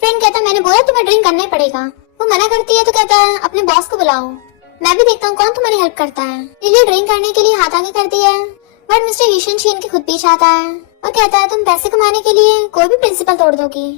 फ्रेंड कहता मैंने बोला तुम्हें ड्रिंक करना ही पड़ेगा। वो मना करती है तो कहता है अपने बॉस को बुलाओ, मैं भी देखता हूँ कौन तुम्हारी हेल्प करता है। लिली ड्रिंक करने के लिए हाथ आगे करती है, बट मिस्टर ईशन छीन के खुद पीछे आता है और कहता है तुम पैसे कमाने के लिए कोई भी प्रिंसिपल तोड़ दोगी।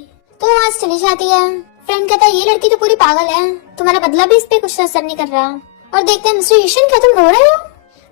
तो वो वहाँ से चली जाती है। फ्रेंड कहता है ये लड़की तो पूरी पागल है, तुम्हारा बदला भी इस पे कुछ असर नहीं कर रहा। और देखते हैं मिस्टर ईशन क्या तुम रो रहे हो।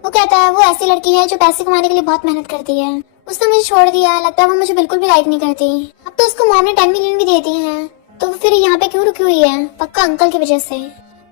वो कहता है वो ऐसी लड़की है जो पैसे कमाने के लिए बहुत मेहनत करती है, उसने मुझे छोड़ दिया, लगता है वो मुझे बिल्कुल भी लाइक नहीं करती। अब तो उसको मॉम ने 10 मिलियन भी दे दिए हैं, तो वो फिर यहाँ पे क्यों रुकी हुई है, पक्का अंकल की वजह से।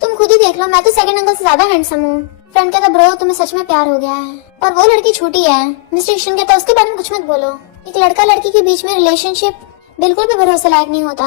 तुम खुद ही देख लो मैं तो सेकंड अंकल से ज्यादा हैंडसम हूँ। फ्रेंड कहता ब्रो तुम्हें सच में प्यार हो गया है, पर वो लड़की छोटी है। मिस्टर ईशन कहता उसके बारे में कुछ मत बोलो, एक लड़का लड़की के बीच में रिलेशनशिप बिल्कुल भी भरोसे लायक नहीं होता।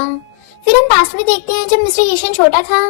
फिर हम पास्ट में देखते हैं जब मिस्टर ईशन छोटा था,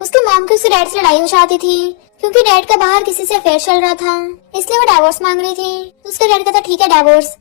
उसके मॉम की उसके डैड से लड़ाई हो जाती थी क्योंकि डैड का बाहर किसी से अफेयर चल रहा था, इसलिए वो डाइवोर्स मांग रही थी। तो उसका डैड कहता ठीक है डाइवोर्स,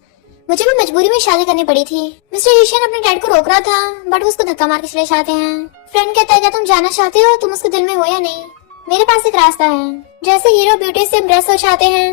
मुझे भी मजबूरी में शादी करनी पड़ी थी। मिस्टर ईशन अपने डैड को रोक रहा था बट वो उसको धक्का मार के चले जाते हैं। फ्रेंड कहता है क्या तुम जाना चाहते हो, तुम उसके दिल में हो या नहीं, मेरे पास एक रास्ता है। जैसे हीरो ब्यूटी से इम्प्रेस हो जाते हैं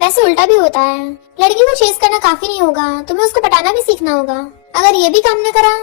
वैसे उल्टा भी होता है, लड़की को चेस करना काफी नहीं होगा, तुम्हें उसको पटाना भी सीखना होगा। अगर ये भी काम न करा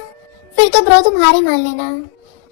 फिर तो ब्रो तुम हार ही मान लेना।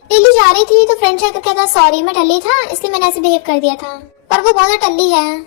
लिली जा रही थी तो फ्रेंड जाकर कहता सॉरी मैं टल्ली था इसलिए मैंने ऐसे बिहेव कर दिया था, पर वो बहुत टल्ली है,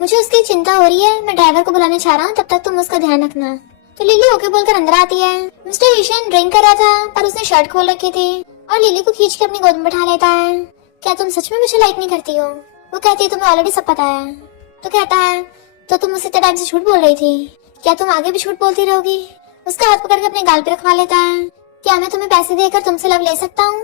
मुझे उसकी चिंता हो रही है, मैं ड्राइवर को बुलाने चाह रहा हूँ, तब तक तुम उसका ध्यान रखना। तो लिली ओके बोलकर अंदर आती है। मिस्टर ईशन ड्रिंक कर रहा था पर उसने शर्ट खोल रखी थी और लिली को खींच के अपनी गोद में बैठा लेता है। क्या तुम सच में मुझे लाइक नहीं करती हो? वो कहती है तुम्हें ऑलरेडी सब पता है। तो कहता है तो तुम मुझसे इतने टाइम से झूठ बोल रही थी, क्या तुम आगे भी झूठ बोलती रहोगी? उसका हाथ पकड़ के अपने गाल पे रखवा लेता है। क्या मैं तुम्हें पैसे देकर तुमसे लव ले सकता हूँ?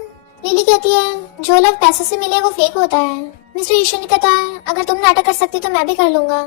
लिली कहती है जो लव पैसों से मिले वो फेक होता है। मिस्टर ईशन कहता है अगर तुम नाटक कर सकती तो मैं भी कर लूंगा।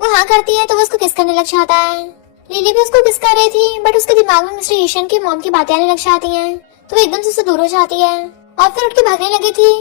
वो हाँ करती है तो वो उसको किस करने लग जाता है। लिली भी उसको किस कर रही थी बट उसके दिमाग में मिस्टर ईशन की मॉम की बातें आने लग जाती हैं, तो वो एकदम से उससे दूर हो जाती है और फिर उठ के भागने लगी थी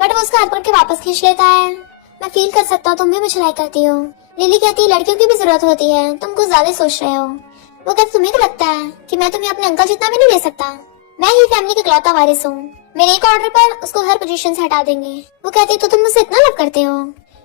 बट वो उसका हाथ पकड़ के वापस खींच लेता है। मैं फील कर सकता हूँ तुम भी मुझे लाइक करती हो। लिली कहती है लड़कियों की भी जरूरत होती है, तुम कुछ ज्यादा सोच रहे हो। वो कहती तुम्हें क्या लगता है कि मैं तुम्हें अपने अंकल जितना भी नहीं दे सकता? मैं ही फैमिली का इकलौता वारिस हूँ, मेरे एक ऑर्डर पर उसको हर पोजीशन से हटा देंगे। वो कहती तो तुम मुझसे इतना लव करते हो,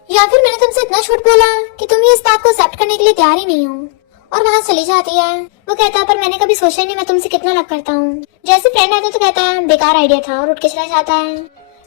या फिर मैंने तुमसे इतना झूठ बोला कि तुम इस बात को एक्सेप्ट करने के लिए तैयार ही नहीं हो, और वहाँ चली जाती है। वो कहता है पर मैंने कभी सोचा नहीं मैं तुमसे कितना लव करता हूँ। जैसे फ्रेंड आता तो कहता है बेकार आइडिया था और उठ के चला जाता है।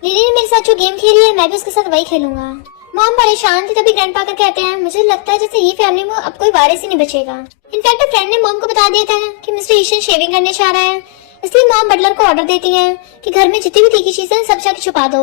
लिली ने मेरे साथ जो गेम खेली है मैं भी उसके साथ वही खेलूंगा। मॉम परेशान थी तभी ग्रैंडपा कर कहते हैं मुझे लगता है जैसे ये फैमिली में अब कोई वारिस ही नहीं बचेगा। इनफैक्ट फ्रेंड ने मॉम को बता दिया था कि मिस्टर ईशन शेविंग करने जा रहा है, इसलिए मॉम बटलर को ऑर्डर देती है कि घर में जितनी भी तीखी चीजें सब जाके छुपा दो।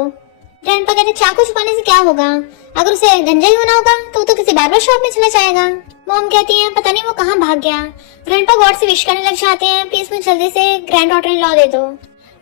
ग्रैंडपा कहते हैं चाकू छुपाने से क्या होगा, अगर उसे गंजा ही होना होगा तो वो तो किसी बार्बर शॉप में चला जाएगा। मॉम कहती है पता नहीं वो कहाँ भाग गया। ग्रैंडपा गॉड से विश करने लग जाते हैं प्लीज मुझे जल्दी से ग्रैंड डॉटर इन लॉ दे दो,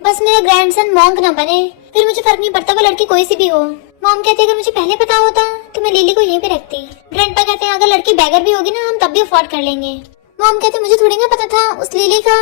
बस मेरा ग्रैंडसन मॉन्क न बने, फिर मुझे फर्क नहीं पड़ता वो लड़की कोई सी भी हो। मॉम कहते हैं अगर मुझे पहले पता होता तो मैं लिली को यहीं पे रखती। ग्रैंडपा कहते हैं अगर लड़की बैगर भी होगी ना हम तब भी अफोर्ड कर लेंगे। मॉम कहते हैं मुझे थोड़ी ना पता था उस लिली का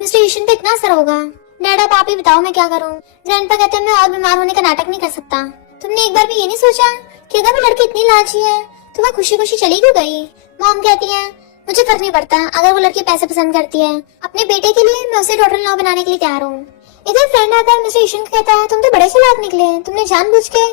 मिस्टर ईशन पे इतना असर होगा। डैड आप ही बताओ मैं क्या करूँ? ग्रैंडपा कहते हैं मैं और बीमार होने का नाटक नहीं कर सकता। तुमने एक बार भी ये नहीं सोचा कि अगर वो लड़की इतनी लालची है तो वह खुशी खुशी चली क्यों गई? मॉम कहती है मुझे फर्क नहीं पड़ता, अगर वो लड़की पैसे पसंद करती है अपने बेटे के लिए मैं उसे डॉटर इन लॉ बनाने के लिए तैयार हूँ। इधर फ्रेंड आकर मिस्टर ईशन कहता है तुम तो बड़े चालाक निकले, तुमने जानबूझ के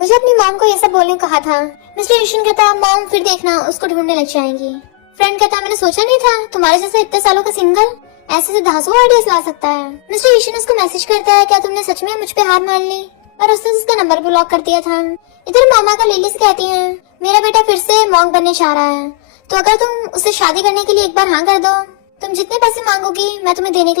मुझे अपनी मॉम को ये सब बोलने को कहा था। मिस्टर ईशन कहता है मॉम फिर देखना उसको ढूंढने लग जाएंगी। फ्रेंड कहता मैंने सोचा नहीं था तुम्हारे जैसा इतने सालों का सिंगल ऐसे से धांसू आइडियाज ला सकता है। मिस्टर ईशन उसको मैसेज करता है क्या तुमने सच में मुझ पे हार मान ली, और उसने उसका नंबर ब्लॉक कर दिया था। इधर मामा का लिली से कहती है मेरा बेटा फिर से मॉन्क बनने चाह रहा है, तो अगर तुम उससे शादी करने के लिए एक बार हाँ कर दो, तुम जितने पैसे मांगोगी मैं तुम्हें देने के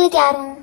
लिए तैयार हूँ।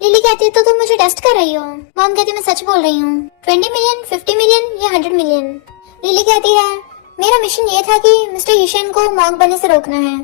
लिली कहती है तो तुम मुझे टेस्ट कर रही हो? मॉम कहती है मैं सच बोल रही हूँ। 20 मिलियन, 50 मिलियन या 100 मिलियन? लिली कहती है मेरा मिशन ये था कि मिस्टर ईशन को मॉन्क बनने से रोकना है,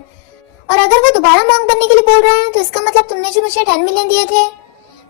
और अगर वो दोबारा मॉन्क बनने के लिए बोल रहा है तो इसका मतलब तुमने जो मुझे 10 मिलियन दिए थे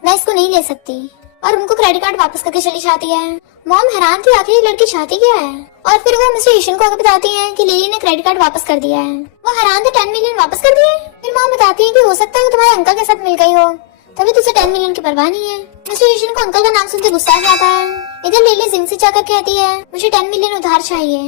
मैं इसको नहीं ले सकती, और उनको क्रेडिट कार्ड वापस करके चली जाती है। मॉम हैरान थी आखिर लड़की चाहती क्या है, और फिर वो मिस्टर ईशन को आगे बताती है कि लिली ने क्रेडिट कार्ड वापस कर दिया है। वो हैरान थे 10 मिलियन वापस कर दिए। फिर मॉम बताती है कि हो सकता है वो तुम्हारे अंकल के साथ मिल गई हो, तभी तुझे 10 मिलियन की परवाह नहीं है। मिस्टर ईशन को अंकल का नाम सुनते गुस्सा आ जाता है। इधर लिली जिंग से जाकर कहती है मुझे 10 मिलियन उधार चाहिए।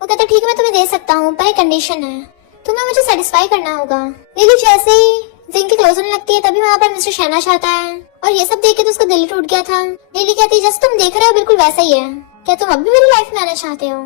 वो कहता ठीक है मैं तुम्हें दे सकता हूँ पर एक कंडीशन है, तुम्हें मुझे सेटिस्फाई करना होगा। लिली जैसे ही जिंग के क्लोज होने लगती है तभी वहाँ पर मिस्टर शहनाज आता है, और ये सब देख के तो उसका दिल टूट गया था। लिली कहती है जैसे तुम देख रहे हो बिल्कुल वैसा ही है, क्या तुम अब भी मेरी लाइफ में आना चाहते हो?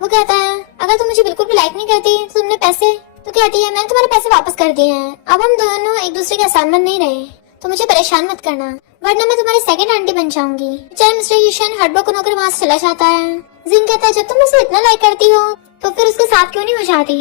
वो कहता है अगर तुम मुझे बिल्कुल भी लाइक नहीं करती तो तुमने पैसे, तो कहती है मैंने तुम्हारे पैसे वापस कर दिए हैं, अब हम दोनों एक दूसरे के असानमन नहीं रहे, तो मुझे परेशान मत करना वरना मैं तुम्हारी सेकंड आंटी बन जाऊंगी। बेचारा मिस्टर ईशन हटबोकन होकर वहाँ से चला जाता है। जिंग कहता है जब तुम मुझे इतना लाइक करती हो तो फिर उसके साथ क्यों नहीं हो जाती?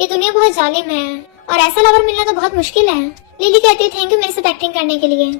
ये दुनिया बहुत जालिम है और ऐसा लवर मिलना तो बहुत मुश्किल है। लिली कहती है थैंक यू मेरे साथ एक्टिंग करने के लिए।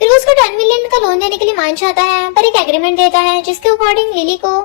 फिर वो उसको 10 मिलियन का लोन देने के लिए मान जाता है, पर एक एग्रीमेंट देता है जिसके अकॉर्डिंग लिली को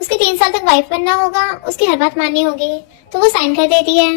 उसके 3 साल तक वाइफ बनना होगा, उसकी हर बात माननी होगी, तो वो साइन कर देती है।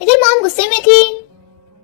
इधर मॉम गुस्से में थी,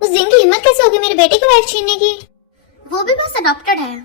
उस जिंग की हिम्मत कैसे होगी मेरे बेटे की वाइफ छीनने की, वो भी बस अडॉप्टेड है,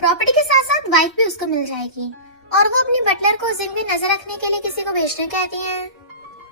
प्रॉपर्टी के साथ साथ वाइफ भी उसको मिल जाएगी। और वो अपनी बटलर को जिंग भी नजर रखने के लिए किसी को भेजने कहती है।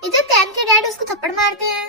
इधर टैम के डैड उसको थप्पड़ मारते हैं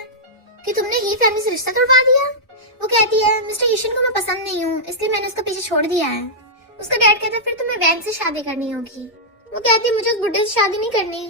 कि तुमने ही फैमिली से रिश्ता तोड़वा दिया। वो कहती है मिस्टर ईशन को मैं पसंद नहीं हूँ, इसलिए मैंने उसका पीछे छोड़ दिया है। उसका डैड कहता है फिर तुम्हें वैन से शादी करनी होगी। वो कहती है मुझे उस बुड्ढे से शादी नहीं करनी।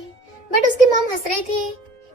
बट उसकी मॉम हंस रही थी।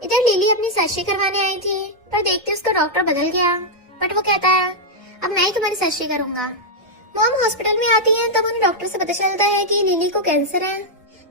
इधर लिली अपनी सर्जरी करवाने आई थी, पर देखते उसका डॉक्टर बदल गया। बट वो कहता है अब मैं ही तुम्हारी सर्जरी करूंगा। मॉम हॉस्पिटल में आती है, तब उन्हें डॉक्टर से पता चलता है कि लिली को कैंसर है।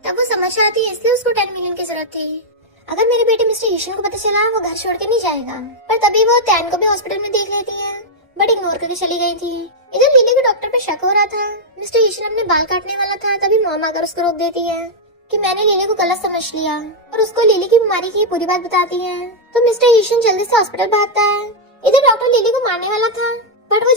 तब वो समझ आती है इसलिए उसको 10 मिलियन की जरूरत थी। अगर मेरे बेटे मिस्टर ईशन को पता चला वो घर छोड़ के नहीं जाएगा। पर तभी वो टैन को भी हॉस्पिटल में देख लेती है, बट इग्नोर करके चली गई थी। इधर लिली को डॉक्टर पे शक हो रहा था। मिस्टर ईशन अपने बाल काटने वाला था, तभी मॉम आकर उसको रोक देती है कि मैंने लिली को गलत समझ लिया, और उसको लिली की बीमारी की पूरी बात बताती है। तो मिस्टर ईशन जल्दी से हॉस्पिटल भागता है। इधर डॉक्टर लिली को मारने वाला था, बट वो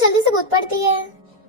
जल्दी से कूद पड़ती है।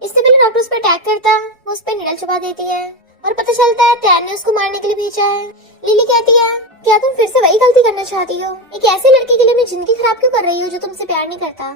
इससे पहले डॉक्टर उस पर अटैक करता, वो उस पर निडल चुबा देती है, और पता चलता है टैन ने उसको मारने के लिए भेजा है। लिली कहती है क्या तुम फिर से वही गलती करना चाहती हो? एक ऐसे लड़के के लिए अपनी जिंदगी खराब क्यों कर रही हो जो तुमसे प्यार नहीं करता?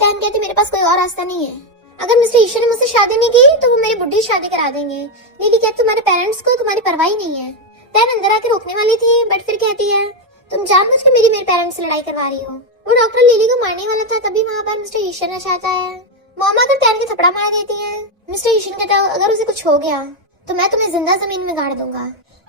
टैन कहती मेरे पास कोई और रास्ता नहीं है। अगर मिस्टर ईशन ने मुझसे शादी नहीं की तो वो मेरी बुढ़ी शादी करा देंगे। लिली कहती तुम्हारे पेरेंट्स को तुम्हारी परवाह ही नहीं है। टैन अंदर आके रोकने वाली थी, बट फिर कहती है तुम जानबूझ के मेरे पेरेंट्स से लड़ाई करवा रही हो। वो डॉक्टर लिली को मारने वाला था, तभी वहाँ पर मिस्टर ईशन आ जाता है। मॉम आकर टैन के थपड़ा मार देती है। मिस्टर ईशन कहता है अगर उसे कुछ हो गया तो मैं तुम्हें जिंदा जमीन में गाड़ दूंगा,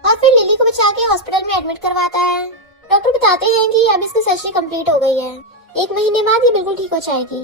और फिर लिली को बचा के हॉस्पिटल में एडमिट करवाता है। डॉक्टर बताते हैं कि अब इसकी सर्जरी कंप्लीट हो गई है, 1 महीने बाद ये बिल्कुल ठीक हो जाएगी।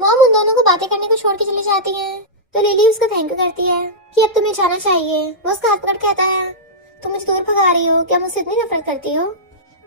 मॉम उन दोनों को बातें करने को छोड़ के चली जाती है, तो लिली उसको थैंक यू करती है कि अब तुम्हें जाना चाहिए। वो उसका हाथ पकड़ कहता है तुम मुझे दूर भगा रही हो, क्या मुझसे इतनी नफरत करती हो?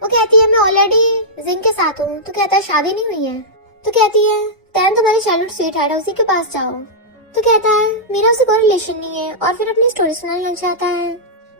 वो कहती है मैं ऑलरेडी जिंग के साथ हूँ। तो कहता है शादी नहीं हुई है। तो कहती है टैन तुम्हारी चाइल्डहुड स्वीट हार्ट है, उसी के पास जाओ। तो कहता है मेरा उससे कोई रिलेशन नहीं है, और फिर अपनी स्टोरी सुनाने लग जाता है।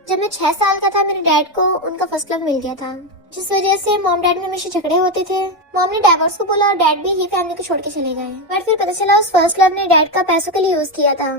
जब मैं 6 साल का था मेरे डैड को उनका फर्स्ट लव मिल गया था, जिस वजह से मॉम डैड में हमेशा झगड़े होते थे। मॉम ने डाइवोर्स को बोला और डैड भी ही फैमिली को छोड़ के चले गए। बट फिर पता चला उस फर्स्ट लव ने डैड का पैसों के लिए यूज किया था।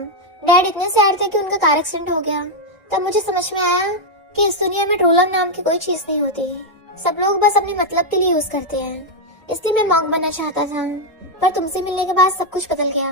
डैड इतने सैड थे कि उनका कार एक्सीडेंट हो गया। तब मुझे समझ में आया कि इस दुनिया में ट्रू लव नाम की कोई चीज नहीं होती, सब लोग बस अपने मतलब के लिए यूज करते हैं। इसलिए मैं मॉन्क बनना चाहता था, पर तुमसे मिलने के बाद सब कुछ बदल गया।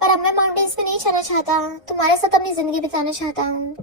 पर अब मैं माउंटेन्स में नहीं जाना चाहता, तुम्हारे साथ अपनी जिंदगी बिताना चाहता हूँ।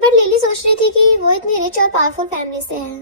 बट लिली सोच रही थी कि वो इतनी रिच और पावरफुल फैमिली से है,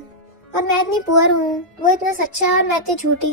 और मैं इतनी पुअर हूँ। वो इतना सच्चा और मैं इतनी झूठी,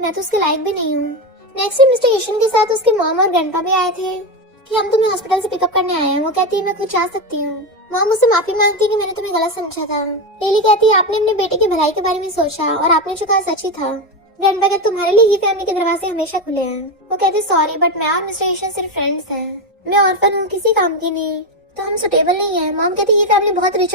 मैं तो उसके लायक भी नहीं हूँ। नेक्स्ट डे मिस्टर ईशन के साथ उसके मॉम और ग्रैंडपा भी आए थे कि हम तुम्हें हॉस्पिटल से पिकअप करने आए हैं। वो कहती है मैं खुद जा सकती हूँ। मॉम मुझसे माफी मांगती है कि मैंने तुम्हें गलत समझा था। लिली कहती है आपने अपने बेटे की भलाई के बारे में सोचा, और आपने जो कहा सच ही था। ग्रैंडपा कहते तुम्हारे लिए ये फैमिली के दरवाजे हमेशा खुले हैं। वो कहते सॉरी, बट मैं और मिस्टर ईशन सिर्फ फ्रेंड्स हैं। मैं ऑर्फन हूँ, किसी काम की नहीं, तो हम सुटेबल नहीं है। मॉम कहती ये फैमिली बहुत रिच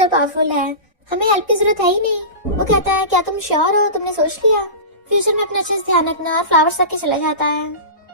और पावरफुल है, हमें हेल्प की जरूरत है ही नहीं। वो कहता है क्या तुम श्योर हो, तुमने सोच लिया? फ्यूचर में अपना अच्छे से ध्यान रखना। और फ्लावर्स रख के चला जाता है।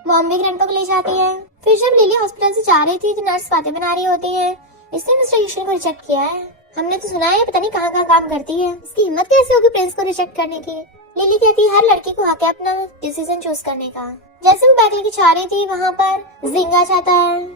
मॉम भी ग्रैंडपा को ले जाती है। फिर जब लिली हॉस्पिटल से जा रही थी तो नर्स बातें बना रही होती है इसने मिस्टर ईशन को रिजेक्ट किया है। हमने तो सुना है पता नहीं कहाँ काम करती है, इसकी हिम्मत कैसे होगी प्रिंस को रिजेक्ट करने की। लिली कहती है हर लड़की को हक है अपना डिसीजन चूज करने का। जैसे वो बैग लेके जा रही थी वहाँ पर जिंग आ जाता है।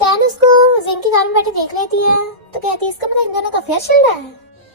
टैन उसको जिंग के कार में बैठे देख लेती है, तो कहती है इसका मतलब इन दोनों का अफेयर चल रहा है।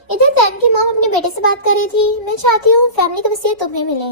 इधर टैन की मॉम अपने बेटे से बात कर रही थी, मैं चाहती हूँ फैमिली का वसीयत तुम्हें मिले,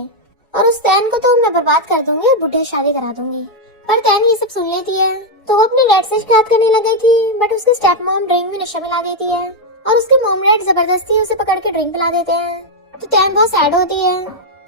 और उस टैन को तो मैं बर्बाद कर दूंगी और बुढ़े शादी करा दूंगी। पर टैन ये सब सुन लेती है, तो वो अपने डैड से शिकायत करने लग गई थी। बट उसकी स्टेप मॉम ड्रिंक में नशा मिला देती है, और उसके मॉम डैड जबरदस्ती उसे पकड़ के ड्रिंक पिला देते हैं। तो टैन बहुत सैड होती है।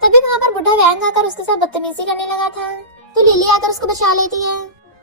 तभी वहाँ पर बुढ़ा वैंग आकर उसके साथ बदतमीजी करने लगा था, तो लिली आकर उसको बचा लेती है,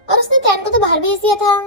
और उसने टैन को तो बाहर भेज दिया था।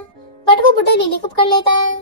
बट वो बुढ़ा लिली को पकड़ लेता है,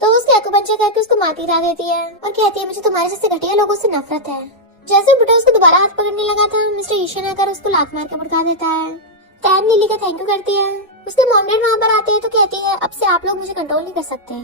तो उसके एक्यूपंक्चर करके उसको मार गिरा देती है, और कहती है मुझे तुम्हारे जैसे घटिया लोगों से नफरत है। जैसे बुढ़ा उसको दोबारा हाथ पकड़ने लगा था, मिस्टर ईशन आकर उसको लात मार के भड़का देता है। टैन लिली का थैंक यू करती है। उसके मॉम डैड वहाँ पर आते हैं, तो कहती है अब से आप लोग मुझे कंट्रोल नहीं कर सकते।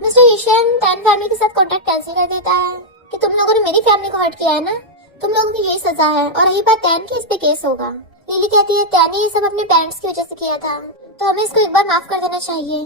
मिस्टर ईशन टैन फैमिली के साथ कॉन्ट्रैक्ट कैंसिल कर देता है कि तुम लोगों ने मेरी फैमिली को हर्ट किया है ना, तुम लोगों की यही सजा है, और रही बात टैन की, इस पे केस होगा। लिली कहती है टैन ने ये सब अपने पेरेंट्स की वजह से किया था, तो हमें इसको एक बार माफ कर देना चाहिए।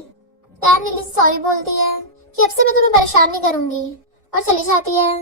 टैन लिली से सॉरी बोलती है कि अब से मैं तुम्हें परेशान नहीं करूंगी, और चली जाती है।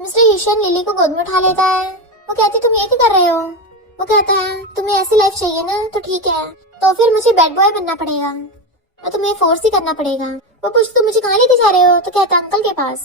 मिस्टर ईशन लिली को गोद में उठा लेता है। वो कहती तुम ये क्या कर रहे हो? वो कहता है तुम्हें ऐसी लाइफ चाहिए ना, तो ठीक है, तो फिर मुझे बैड बॉय बनना पड़ेगा और तुम्हें फोर्स ही करना पड़ेगा। वो पूछती तुम मुझे कहाँ लेके जा रहे हो? तो कहता अंकल के पास।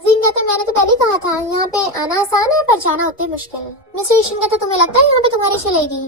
जिंग कहता मैंने तो पहले ही कहा था यहाँ पे आना आसान है पर जाना उतनी मुश्किल। मिस्टर ईशन कहता तुम्हें लगता है यहाँ पे तुम्हारी चलेगी?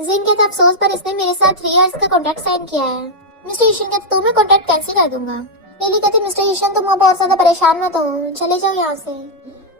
जिंग कहता अफसोस पर इसने मेरे साथ 3 इयर्स का कॉन्ट्रैक्ट साइन किया है। मिस्टर ईशन कहता तो मैं कॉन्ट्रैक्ट कैंसिल कर दूंगा। लिली कहती मिस्टर ईशन तुम बहुत ज्यादा परेशान मत हो, चले जाओ यहाँ से।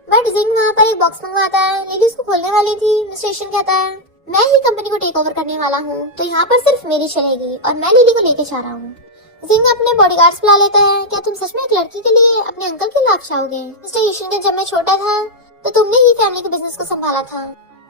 बट जिंग वहाँ पर एक बॉक्स मंगवाता है। लिली उसको खोलने वाली थी। मिस्टर ईशन कहता है मैं ही कंपनी को टेक ओवर करने वाला हूँ, तो यहाँ पर सिर्फ मेरी चलेगी और मैं लिली को लेके जा रहा हूँ। जिंग अपने बॉडीगार्ड्स बुला लेता है। क्या तुम सच में एक लड़की के लिए अपने अंकल की लाख चाहोगे? मिस्टर ईशन, जब मैं छोटा था तो तुमने ही फैमिली के बिजनेस को संभाला था,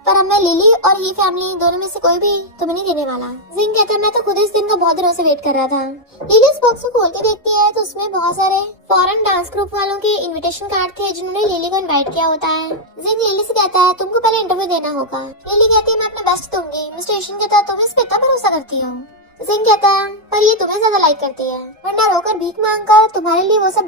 पर अब मैं लिली और ही फैमिली दोनों में से कोई भी तुम्हें नहीं देने वाला। जिंग कहता है मैं तो खुद इस दिन का बहुत दिनों से वेट कर रहा था। लिली इस बॉक्स को खोल के देखती है तो उसमें बहुत सारे फॉरेन डांस ग्रुप वालों के इनविटेशन कार्ड थे जिन्होंने लिली को इनवाइट किया होता है। जिंग लिली से कहता है तुमको पहले इंटरव्यू देना होगा। लिली कहती है मैं अपना बेस्ट दूंगी। मिस्टर ईशन कहता है तुम इस पे इतना भरोसा करती हो? जिंग कहता है पर ये तुम्हें ज्यादा लाइक करती है, वरना रोकर भीख मांगकर तुम्हारे लिए वो सब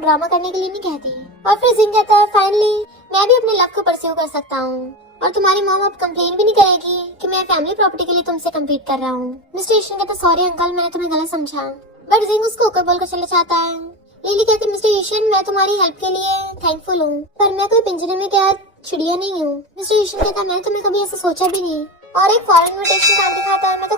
ड्रामा करने के लिए नहीं कहती। और फिर जिंग कहता है फाइनली मैं भी अपने लव को परस्यू कर सकता हूँ और तुम्हारी मॉम अब कंप्लेन भी नहीं करेगी कि मैं फैमिली प्रॉपर्टी के लिए तुमसे कम्पीट कर रहा हूँ। मिस्टर ईशन कहता सॉरी अंकल, मैंने तुम्हें गलत समझा। बट जिंग उसको ऊपर बोलकर चले जाता है। लिली कहती मिस्टर ईशन मैं तुम्हारी हेल्प के लिए थैंकफुल हूँ, पर मैं कोई पिंजरे में कैद चिड़िया नहीं हूँ। मिस्टर ईशन कहता मैंने तुम्हें कभी ऐसा सोचा भी नहीं। और एक फॉरेन इनविटेशन कार्ड दिखाता है। मैं तो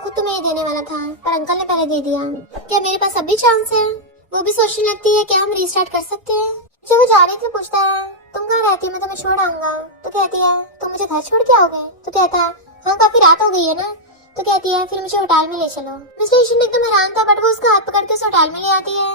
खुद तुम्हें देने वाला था पर अंकल ने पहले दे दिया। क्या मेरे पास अभी चांस है? वो भी सोचने लगती है क्या हम रीस्टार्ट कर सकते हैं। जब वो जा रही थी पूछता है तुम कहाँ रहती है, मैं तुम्हें छोड़ आऊंगा। तो कहती है तुम मुझे घर छोड़ के आओगे? तो कहता है हाँ काफी रात हो गई है ना। तो कहती है फिर मुझे होटल में ले चलो। मिस्टर ईशन एकदम हैरान था बट वो उसका हाथ पकड़ के उस होटल में ले आती है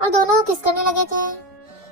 और दोनों किस करने लगे थे।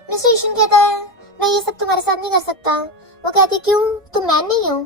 मिस्टर ईशन कहता है मैं ये सब तुम्हारे साथ नहीं कर सकता। वो कहती क्यों, तुम मैन नहीं हो?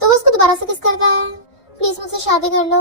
तो वो उसको दोबारा से किस करता है, प्लीज मुझसे शादी कर लो।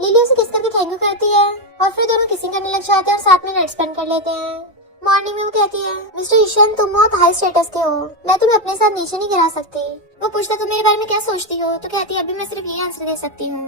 लिली उसे किस करके थैंक यू करती है और फिर दोनों किसिंग करने लग जाते हैं और साथ में नाइट स्पेंड कर लेते हैं। मॉर्निंग में वो कहती है मिस्टर ईशन तुम बहुत हाई स्टेटस के हो, मैं तुम्हें अपने साथ नीचे नहीं गिरा सकती। वो पूछता तुम मेरे बारे में क्या सोचती हो? तो कहती है अभी मैं सिर्फ ये आंसर दे सकती हूँ।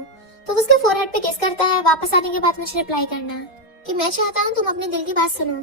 तो वो उसके फोरहेड पे किस करता है। वापस आने के बाद मुझे रिप्लाई करना कि मैं चाहता हूँ तुम अपने दिल की बात सुनो।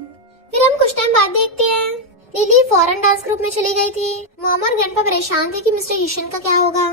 फिर हम कुछ टाइम बाद देखते हैं लिली फॉरेन डांस ग्रुप में चली गई थी। मॉम और ग्रैंडपा परेशान थे कि मिस्टर ईशन का क्या होगा।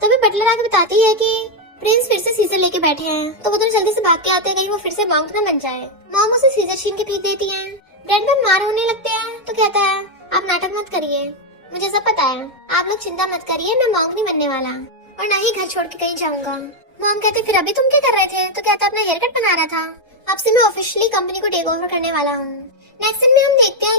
तभी बटलर आके बताती है कि प्रिंस फिर से सीजर लेके बैठे हैं। तो वो दोनों जल्दी से भाग के आते हैं कहीं वो फिर से मॉन्क न बन जाए। मॉम उसे सीजर छीन के फेंक देती है। ग्रैंडपा मार होने लगते हैं तो कहता है आप नाटक मत करिए, मुझे सब पता है, आप लोग चिंता मत करिए, मैं मॉन्क नहीं बनने वाला और ना ही घर छोड़ के कहीं जाऊंगा। मॉम कहते फिर अभी तुम क्या कर रहे थे? तो कहता अपना हेयर कट बना रहा था, अब से मैं ऑफिशियली कंपनी को टेक ओवर करने वाला हूँ। नेक्स्ट सीन में हम देखते हैं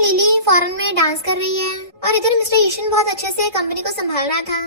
लिली फॉरेन में डांस कर रही है और इधर मिस्टर ईशन बहुत अच्छे से कंपनी को संभाल रहा था।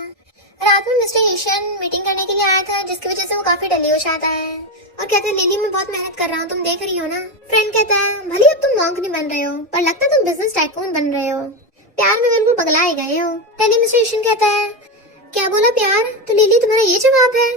रात में मिस्टर ईशन मीटिंग करने के लिए आया था जिसकी वजह से वो काफी डली हो जाता है और कहते हैं लिली मैं बहुत मेहनत कर रहा हूँ, तुम देख रही हो ना। फ्रेंड कहता है भले अब तुम मॉन्क नहीं बन रहे हो पर लगता तुम बिजनेस टाइकून बन रहे हो, प्यार में बिल्कुल पगलाए गए हो। पहले मिस्टर ईशन कहता है क्या बोला प्यार? तो लिली तुम्हारा ये जवाब है?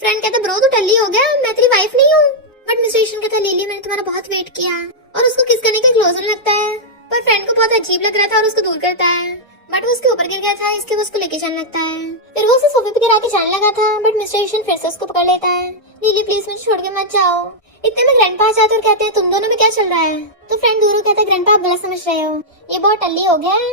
फ्रेंड कहता ब्रो तो टल्ली हो गया, मैं तेरी वाइफ नहीं हूँ। बट मिस्टर ईशन कहता लिली मैंने तुम्हारा बहुत वेट किया और उसको किस करने का क्लोजर लगता है पर फ्रेंड को बहुत अजीब लग रहा था और उसको दूर करता है बट वो उसके ऊपर गिर गया था इसलिए वो उसको लेके जाने लगता है। फिर वो उसे सोफे पे गिरा के जाने लगा था बट मिस्टर ईशन फिर से उसको पकड़ लेता है। लिली प्लीज मुझे छोड़ के मत जाओ। इतने में ग्रैंडपा आ जाते और कहते हैं तुम दोनों में क्या चल रहा है? तो फ्रेंड दूर कहता है ग्रैंडपा आप गलत समझ रहे हो, ये बहुत टल्ली हो गया है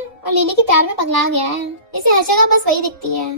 और लिली के प्यार में पगला गया है, इसे हर जगह बस वही दिखती है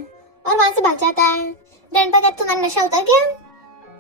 और वहाँ से भाग जाता है। ग्रैंडपा कहते तुम्हारा नशा उतर गया?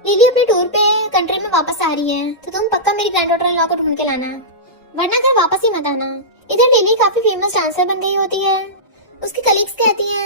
लिली अपने टूर पे कंट्री में वापस आ रही है तो तुम पक्का मेरी ग्रैंडडॉटर इन लॉ को ढूंढ के लाना वरना घर वापस ही मत आना। इधर लिली काफी फेमस डांसर बन गई होती है। उसकी कलीग्स कहती है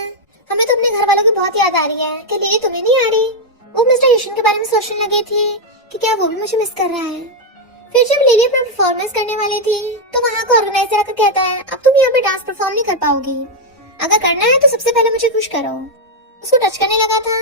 हमें तो अपने घर वालों की बहुत याद आ रही है, क्या लिली तुम्हें नहीं आ रही? वो मिस्टर ईशन के बारे में सोचने लगी थी कि क्या वो भी मुझे मिस कर रहा है। फिर जब लिली अपना परफॉर्मेंस करने वाली थी तो वहाँ का ऑर्गेनाइजर आकर कहता है अब तुम यहाँ पे डांस परफॉर्म नहीं कर पाओगी, अगर करना है तो सबसे पहले मुझे खुश करो। उसको टच करने लगा था।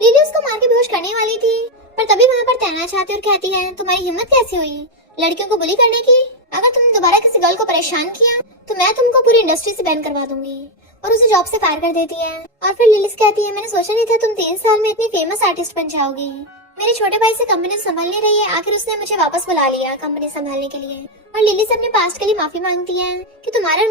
लिली उसको मार के बेहोश करने वाली थी पर तभी वहाँ पर तैना चाहती और कहती है तुम्हारी हिम्मत कैसे हुई लड़कियों को बुली करने की? अगर तुमने दोबारा किसी गर्ल को परेशान किया तो मैं तुमको पूरी इंडस्ट्री से बैन करवा दूंगी और उसे जॉब से फायर कर देती है। और फिर लिलिस कहती है मैंने सोचा नहीं था तुम 3 साल में इतनी फेमस आर्टिस्ट बन जाओगी। मेरे छोटे भाई से कंपनी संभाल नहीं रही है, आखिर उसने मुझे वापस बुला लिया कंपनी संभालने के लिए। और लिली से अपने पास्ट के लिए माफी मांगती है कि तुम्हारे और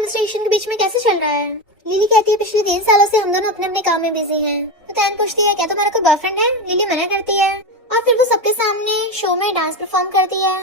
मिस्टर ईशन के बीच में कैसे चल रहा है। लिली कहती है पिछले 3 सालों से हम दोनों अपने अपने काम में बिजी हैं। तो तैन पूछती है क्या तुम्हारा कोई बॉयफ्रेंड है? लिली मना करती है और फिर वो सबके सामने शो में डांस परफॉर्म करती है।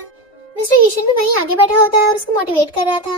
मिस्टर ईशन भी वहीं आगे बैठा होता है और उसको मोटिवेट कर रहा था।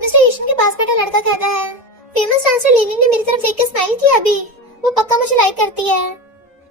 मिस्टर ईशन के पास बैठा लड़का कहता है फेमस डांसर लिली ने मेरी तरफ देख के स्माइल किया, अभी वो पक्का मुझे लाइक करती है।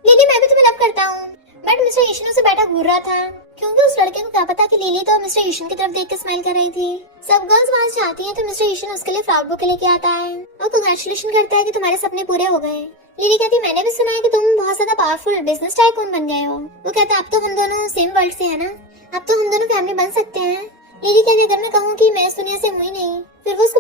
लिली मैं भी तुम्हें लव करता हूँ। बट मिस्टर ईशन उसे बैठा घूर रहा था क्योंकि उस लड़के को क्या पता कि लिली तो मिस्टर ईशन की तरफ देख के स्माइल कर रही थी। सब गर्ल्स वहाँ से आती हैं तो मिस्टर ईशन उसके लिए फ्लावर बुके लेके आता है और कांग्रेचुलेशन करता है कि तुम्हारे सपने पूरे हो गए। लिली कहती मैंने भी सुना है कि तुम बहुत ज्यादा पावरफुल बिजनेस टाइकून बन गए हो। वो कहता अब तो हम दोनों सेम वर्ल्ड से है ना, अब तो हम दोनों फैमिली बन सकते हैं। लिली कहती अगर मैं कहूँ कि मैं इस दुनिया से हुई नहीं। फिर वो उसको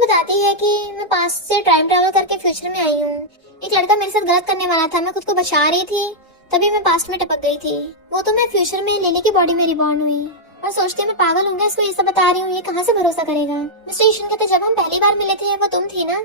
बताती है कि मैं पास्ट से टाइम ट्रेवल करके फ्यूचर में आई हूँ। एक लड़का मेरे साथ गलत करने वाला था, मैं खुद को बचा रही थी तभी मैं पास्ट में टपक गई थी। वो तो मैं फ्यूचर में लिली की बॉडी में रिबॉर्न हुई और सोचते मैं पागल हूँ, इसको ये सब बता रही हूँ, ये कहाँ से भरोसा करेगा। मिस्टर ईशन कहता जब हम पहली बार मिले थे वो तुम थी ना।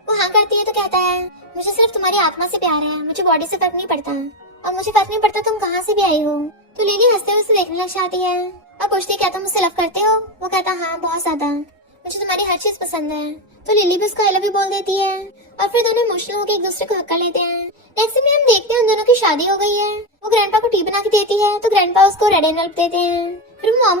वो हाँ करती है तो कहता है मुझे सिर्फ तुम्हारी आत्मा से प्यार है, मुझे बॉडी से फर्क नहीं पड़ता और मुझे फर्क नहीं पड़ता तुम कहाँ से भी आई हो। तो लिली हंसते हुए उसे देखने लग जाती है और पूछती है क्या तुम मुझसे लव करते हो। वो कहता हाँ बहुत ज्यादा, मुझे तुम्हारी हर चीज पसंद है। तो लिली भी उसको आई लव यू बोल देती है और फिर दोनों इमोशनल होकर एक दूसरे को हक कर लेते हैं। नेक्स्ट में हम देखते हैं उन दोनों की शादी हो गई है। वो ग्रैंडपा को टी बना के देती है तो ग्रैंडपा उसको रेड एनवलप देते हैं। फिर वो मॉम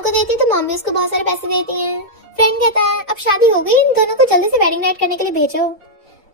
को देती है तो मॉम भी उसको बहुत सारे पैसे देती है। फ्रेंड कहता है अब शादी हो गई, इन दोनों को जल्दी से वेडिंग नाइट करने के लिए भेजो।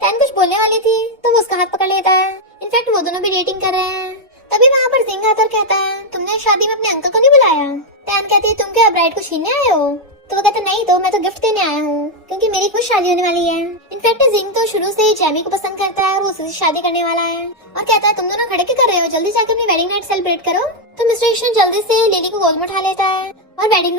टैन कुछ बोलने वाली थी तो वो उसका हाथ पकड़ लेता है। इनफैक्ट वो दोनों भी डेटिंग कर रहे हैं। तभी वहाँ पर जिंग आता और कहता है तुमने शादी में अपने अंकल को नहीं बुलाया। टैन कहती है तुम क्या ब्राइड को छीनने आए हो। तो वो कहता नहीं तो मैं तो गिफ्ट देने आया हूँ क्योंकि मेरी खुद शादी होने वाली है। इनफैक्ट जिंग तो शुरू से ही जैमी को पसंद करता है और उसी से शादी करने वाला है और कहता है तुम दोनों खड़े क्या कर रहे हो, जल्दी जाकर अपनी वेडिंग नाइट सेलिब्रेट करो। तो मिस्टर ईशन जल्दी से लिली को गोद में उठा लेता है और वेडिंग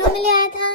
रूम में ले आया था।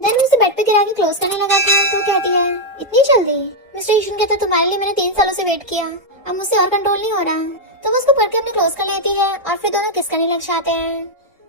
देन उसे बेड पे गिरा के क्लोज करने लगा था तो कहती है इतनी जल्दी। मिस्टर ईशन कहता तुम्हारे लिए मैंने 3 सालों से वेट किया, अब मुझसे और कंट्रोल नहीं हो रहा। तो वो उसको पढ़ के अपने क्लोज कर लेती है और फिर दोनों किस करने लग जाते हैं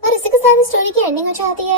और इसी के साथ स्टोरी की एंडिंग हो जाती है।